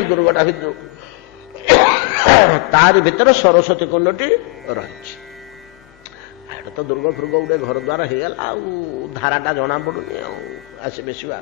ଦୁର୍ଗଟା ଭିତରୁ, ତାରି ଭିତରେ ସରସ୍ୱତୀ କୁଣ୍ଡଟି ରହିଛି। ଏଇଟା ତ ଦୁର୍ଗ ଫୁର୍ଗ ଗୋଟେ ଘର ଦ୍ୱାର ହେଇଗଲା, ଆଉ ଧାରାଟା ଜଣା ପଡୁନି। ଆଉ ଆସି ମିଶିବା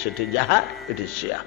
ସେଠି ଯାହା ଏଠି ସିଆ।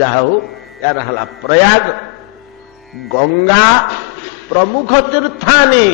ଯାହା ହଉ, ୟାର ହେଲା ପ୍ରୟାଗ ଗଙ୍ଗା ପ୍ରମୁଖ ତୀର୍ଥାନି,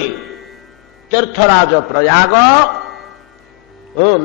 ତୀର୍ଥରାଜ ପ୍ରୟାଗ,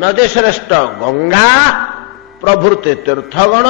ନଦୀ ଶ୍ରେଷ୍ଠ ଗଙ୍ଗା ପ୍ରଭୃତି ତୀର୍ଥଗଣ,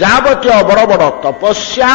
ଯାବତୀୟ ବଡ଼ ବଡ଼ ତପସ୍ୟା,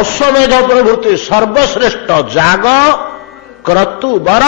ଅଶ୍ୱମେଧ ପ୍ରଭୃତି ସର୍ବଶ୍ରେଷ୍ଠ ଯାଗ, କ୍ରତୁବର,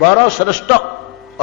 ବର ଶ୍ରେଷ୍ଠ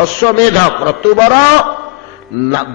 ଅଶ୍ୱମେଧ କ୍ରତୁବର,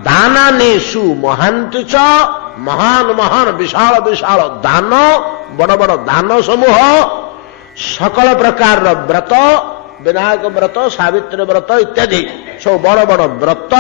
ଦାନାନେଷୁ ମହାନ୍ତି ଚ, ମହାନ ମହାନ ବିଶାଳ ବିଶାଳ ଦାନ, ବଡ଼ ବଡ଼ ଦାନ ସମୂହ, ସକଳ ପ୍ରକାରର ବ୍ରତ, ବିନାୟକ ବ୍ରତ, ସାବିତ୍ରୀ ବ୍ରତ ଇତ୍ୟାଦି ସବୁ ବଡ଼ ବଡ଼ ବ୍ରତ,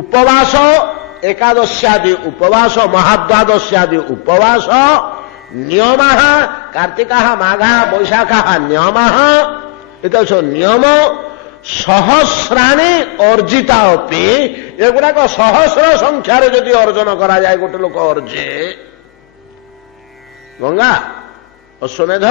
ଉପବାସ, ଏକାଦଶ୍ୟାଦି ଉପବାସ, ମହାଦ୍ୱାଦଶ୍ୟାଦି ଉପବାସ, ନିୟମଃ, କାର୍ତ୍ତିକଃ ମାଘଃ ବୈଶାଖଃ ନିୟମଃ, ଏତ ସବୁ ନିୟମ। ସହସ୍ରାଣୀ ଅର୍ଜିତା ଅପି, ଏଗୁଡ଼ାକ ସହସ୍ର ସଂଖ୍ୟାରେ ଯଦି ଅର୍ଜନ କରାଯାଏ, ଗୋଟେ ଲୋକ ଅର୍ଜେ, ଗଙ୍ଗା, ଅଶ୍ୱମେଧ,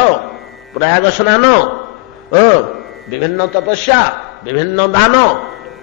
ପ୍ରୟାଗ ସ୍ନାନ, ବିଭିନ୍ନ ତପସ୍ୟା, ବିଭିନ୍ନ ଦାନ,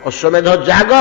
ଅଶ୍ୱମେଧ ଯାଗ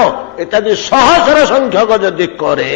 ଇତ୍ୟାଦି ସହସ୍ର ସଂଖ୍ୟକ ଯଦି କରେ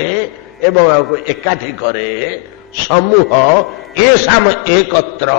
ଏବଂ ଏକାଠି କରେ, ସମୂହ ଏସାମ ଏକତ୍ର,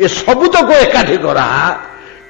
ଏ ସବୁତକ ଏକାଠି କରା,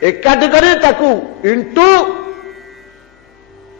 ଏକାଠି କରି ତାକୁ ଇଣ୍ଟୁ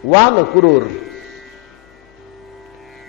1 crore,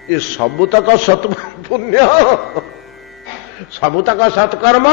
ଏ ସବୁତକ ସତ୍ ପୁଣ୍ୟ, ସବୁତକ ସତ୍କର୍ମ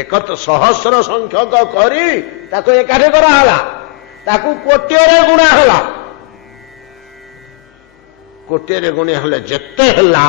ଏକତ୍ର ସହସ୍ର ସଂଖ୍ୟକ କରି ତାକୁ ଏକାଠି କରାହେଲା, ତାକୁ କୋଟିରେ ଗୁଣା ହେଲା। କୋଟିରେ ଗୁଣି ହେଲେ ଯେତେ ହେଲା,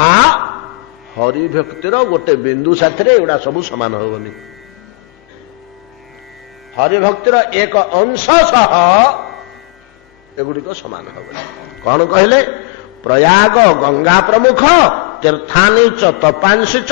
ହରିଭକ୍ତିର ଗୋଟେ ବିନ୍ଦୁ ସାଥିରେ ଏଗୁଡ଼ା ସବୁ ସମାନ ହବନି। ହରିଭକ୍ତିର 1 ଅଂଶ ସହ ଏଗୁଡ଼ିକ ସମାନ ହବନି। କଣ କହିଲେ? ପ୍ରୟାଗ ଗଙ୍ଗା ପ୍ରମୁଖ, ତୀର୍ଥାନି ଚ ତପାଂସି ଚ,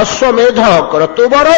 ଅଶ୍ୱମେଧ କ୍ରତୁବର,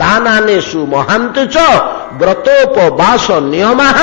ଦାନାନେଷୁ ମହାନ୍ତି ଚ, ବ୍ରତୋପବାସ ନିୟମଃ,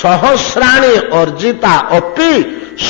ସହସ୍ରାଣୀ ଅର୍ଜିତା ଅପି,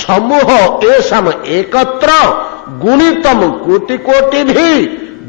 ସମୂହ ଏସାମ ଏକତ୍ର, ଗୁଣିତମ କୋଟି କୋଟି ଭି,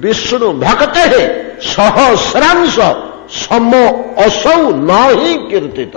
ବିଷ୍ଣୁ ଭକ୍ତେ ସହସ୍ରାଂଶ ସମ ଅସౌ ନହି କୀର୍ତ୍ତିତ।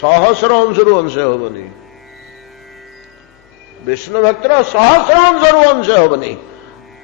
ସହସ୍ର ଅଂଶରୁ ଅଂଶ ହବନି, ବିଷ୍ଣୁ ଭକ୍ତର ସହସ୍ର ଅଂଶରୁ ଅଂଶ ହବନି।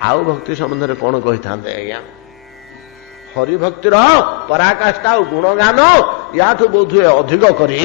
ଆଉ ଭକ୍ତି ସମ୍ବନ୍ଧରେ କଣ କହିଥାନ୍ତେ ଆଜ୍ଞା? ହରିଭକ୍ତିର ପରାକାଷ୍ଠା ଆଉ ଗୁଣଗାନ याठू बोध हुए अधिक करी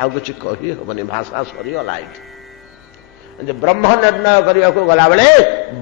आउ किसी कही हेनी भाषा सरीगला ये ब्रह्म निर्णय करने को गला बेले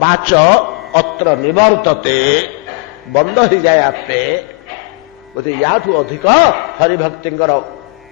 बाच अत्र निवर्तते बंद हो जाए आपे बोधे याठू अधिक हरिभक्ति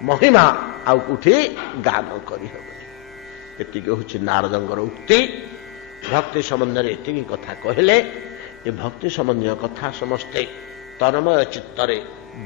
महिमा आउ कोठी गान करी एति हूँ नारदंगर उक्ति भक्ति संबंध में एति कथा कहले ये भक्ति संबंधी कथा समस्ते तन्मय चित्तरे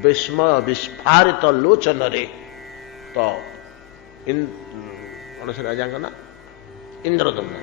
विस्मय विस्फारित लोचन रे तो कौन से राजा ना इंद्रदम्न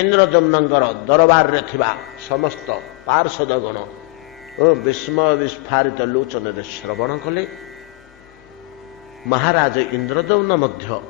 इंद्रदम्नंगर दरबार रे थिबा समस्त पार्षदगण विस्मय विस्फारित लोचन रे श्रवण कले महाराज इंद्रदम्न मध्य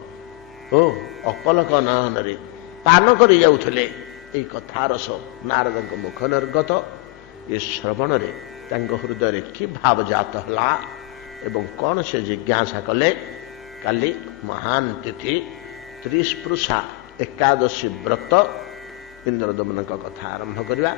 अपलक नयन पान कर जाउथले এই କଥା ରସ ନାରଦଙ୍କ ମୁଖ ନିର୍ଗତ ଏ ଶ୍ରବଣରେ ତାଙ୍କ ହୃଦୟରେ କି ଭାବ ଜାତ ହେଲା ଏବଂ କଣ ସେ ଜିଜ୍ଞାସା କଲେ କାଲି ମହାନ ତିଥି ତ୍ରିସ୍ପୃଶା ଏକାଦଶୀ ବ୍ରତ ଇନ୍ଦ୍ରଦମନଙ୍କ କଥା ଆରମ୍ଭ କରିବା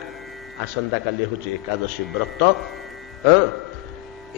ଆସନ୍ତା କାଲି ହେଉଛି ଏକାଦଶୀ ବ୍ରତ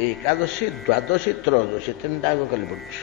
ଏକାଦଶୀ ଦ୍ୱାଦଶୀ ତ୍ରୟୋଦଶୀ ତିନିଟାକ କାଲି ପଡୁଛି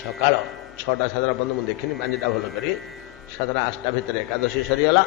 ସକାଳ 6ଟା 7ଟା ପର୍ଯ୍ୟନ୍ତ ମୁଁ ଦେଖିନି ପାଞ୍ଚଟା ଭଲ କରି 7ଟା 8ଟା ଭିତରେ ଏକାଦଶୀ ସରିଗଲା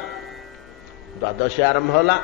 ଦ୍ୱାଦଶୀ ଆରମ୍ଭ ହେଲା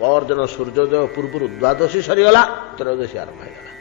ପରଦିନ ସୂର୍ଯ୍ୟୋଦୟ ପୂର୍ବରୁ ଦ୍ୱାଦଶୀ ସରିଗଲା ତ୍ରୟୋଦଶୀ ଆରମ୍ଭ ହେଇଗଲା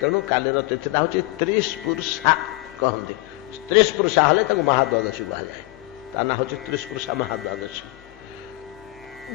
ତେଣୁ କାଲିର ତିଥିଟା ହେଉଛି ତ୍ରିସ୍ପୃଶା କହନ୍ତି ତ୍ରିସ୍ପୃଶା ହେଲେ ତାକୁ ମହାଦ୍ୱାଦଶୀ କୁହାଯାଏ ତା ନାଁ ହେଉଛି ତ୍ରିସ୍ପୃଶା ମହାଦ୍ୱାଦଶୀ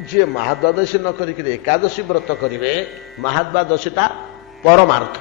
ଯିଏ ମହାଦ୍ୱାଦଶୀ ନ କରିକି ଏକାଦଶୀ ବ୍ରତ କରିବେ ମହାଦ୍ୱାଦଶୀଟା ପରମାର୍ଥ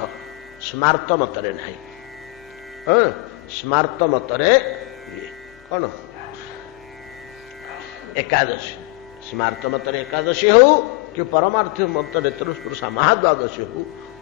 ସ୍ମାର୍ତ ମତରେ ନାହିଁ ସ୍ମାର୍ତ ମତରେ କଣ ଏକାଦଶୀ ସ୍ମାର୍ତ ମତରେ ଏକାଦଶୀ ହଉ କି ପରମାର୍ଥ ମତରେ ତ୍ରିସ୍ପୃଶା ମହାଦ୍ୱାଦଶୀ ହଉ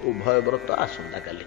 ଉଭୟ ବ୍ରତ ଆସନ୍ତାକାଲି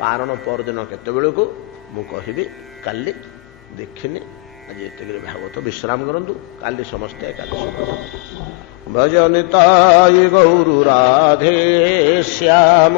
ପାରଣ ପରଦିନ କେତେବେଳକୁ ମୁଁ କହିବି କାଲି ଦେଖିନି ଆଜି ଏତିକିରେ ଭାଗବତ ବିଶ୍ରାମ କରନ୍ତୁ କାଲି ସମସ୍ତେ ଏକାଦଶୀ ବ୍ରତ ଭଜନିତାଇ ଗୌରୁ ରାଧେ ଶ୍ୟାମ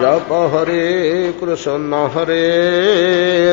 जप हरे कृष्ण हरे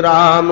राम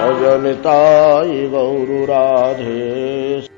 भजनिताई गौर राधे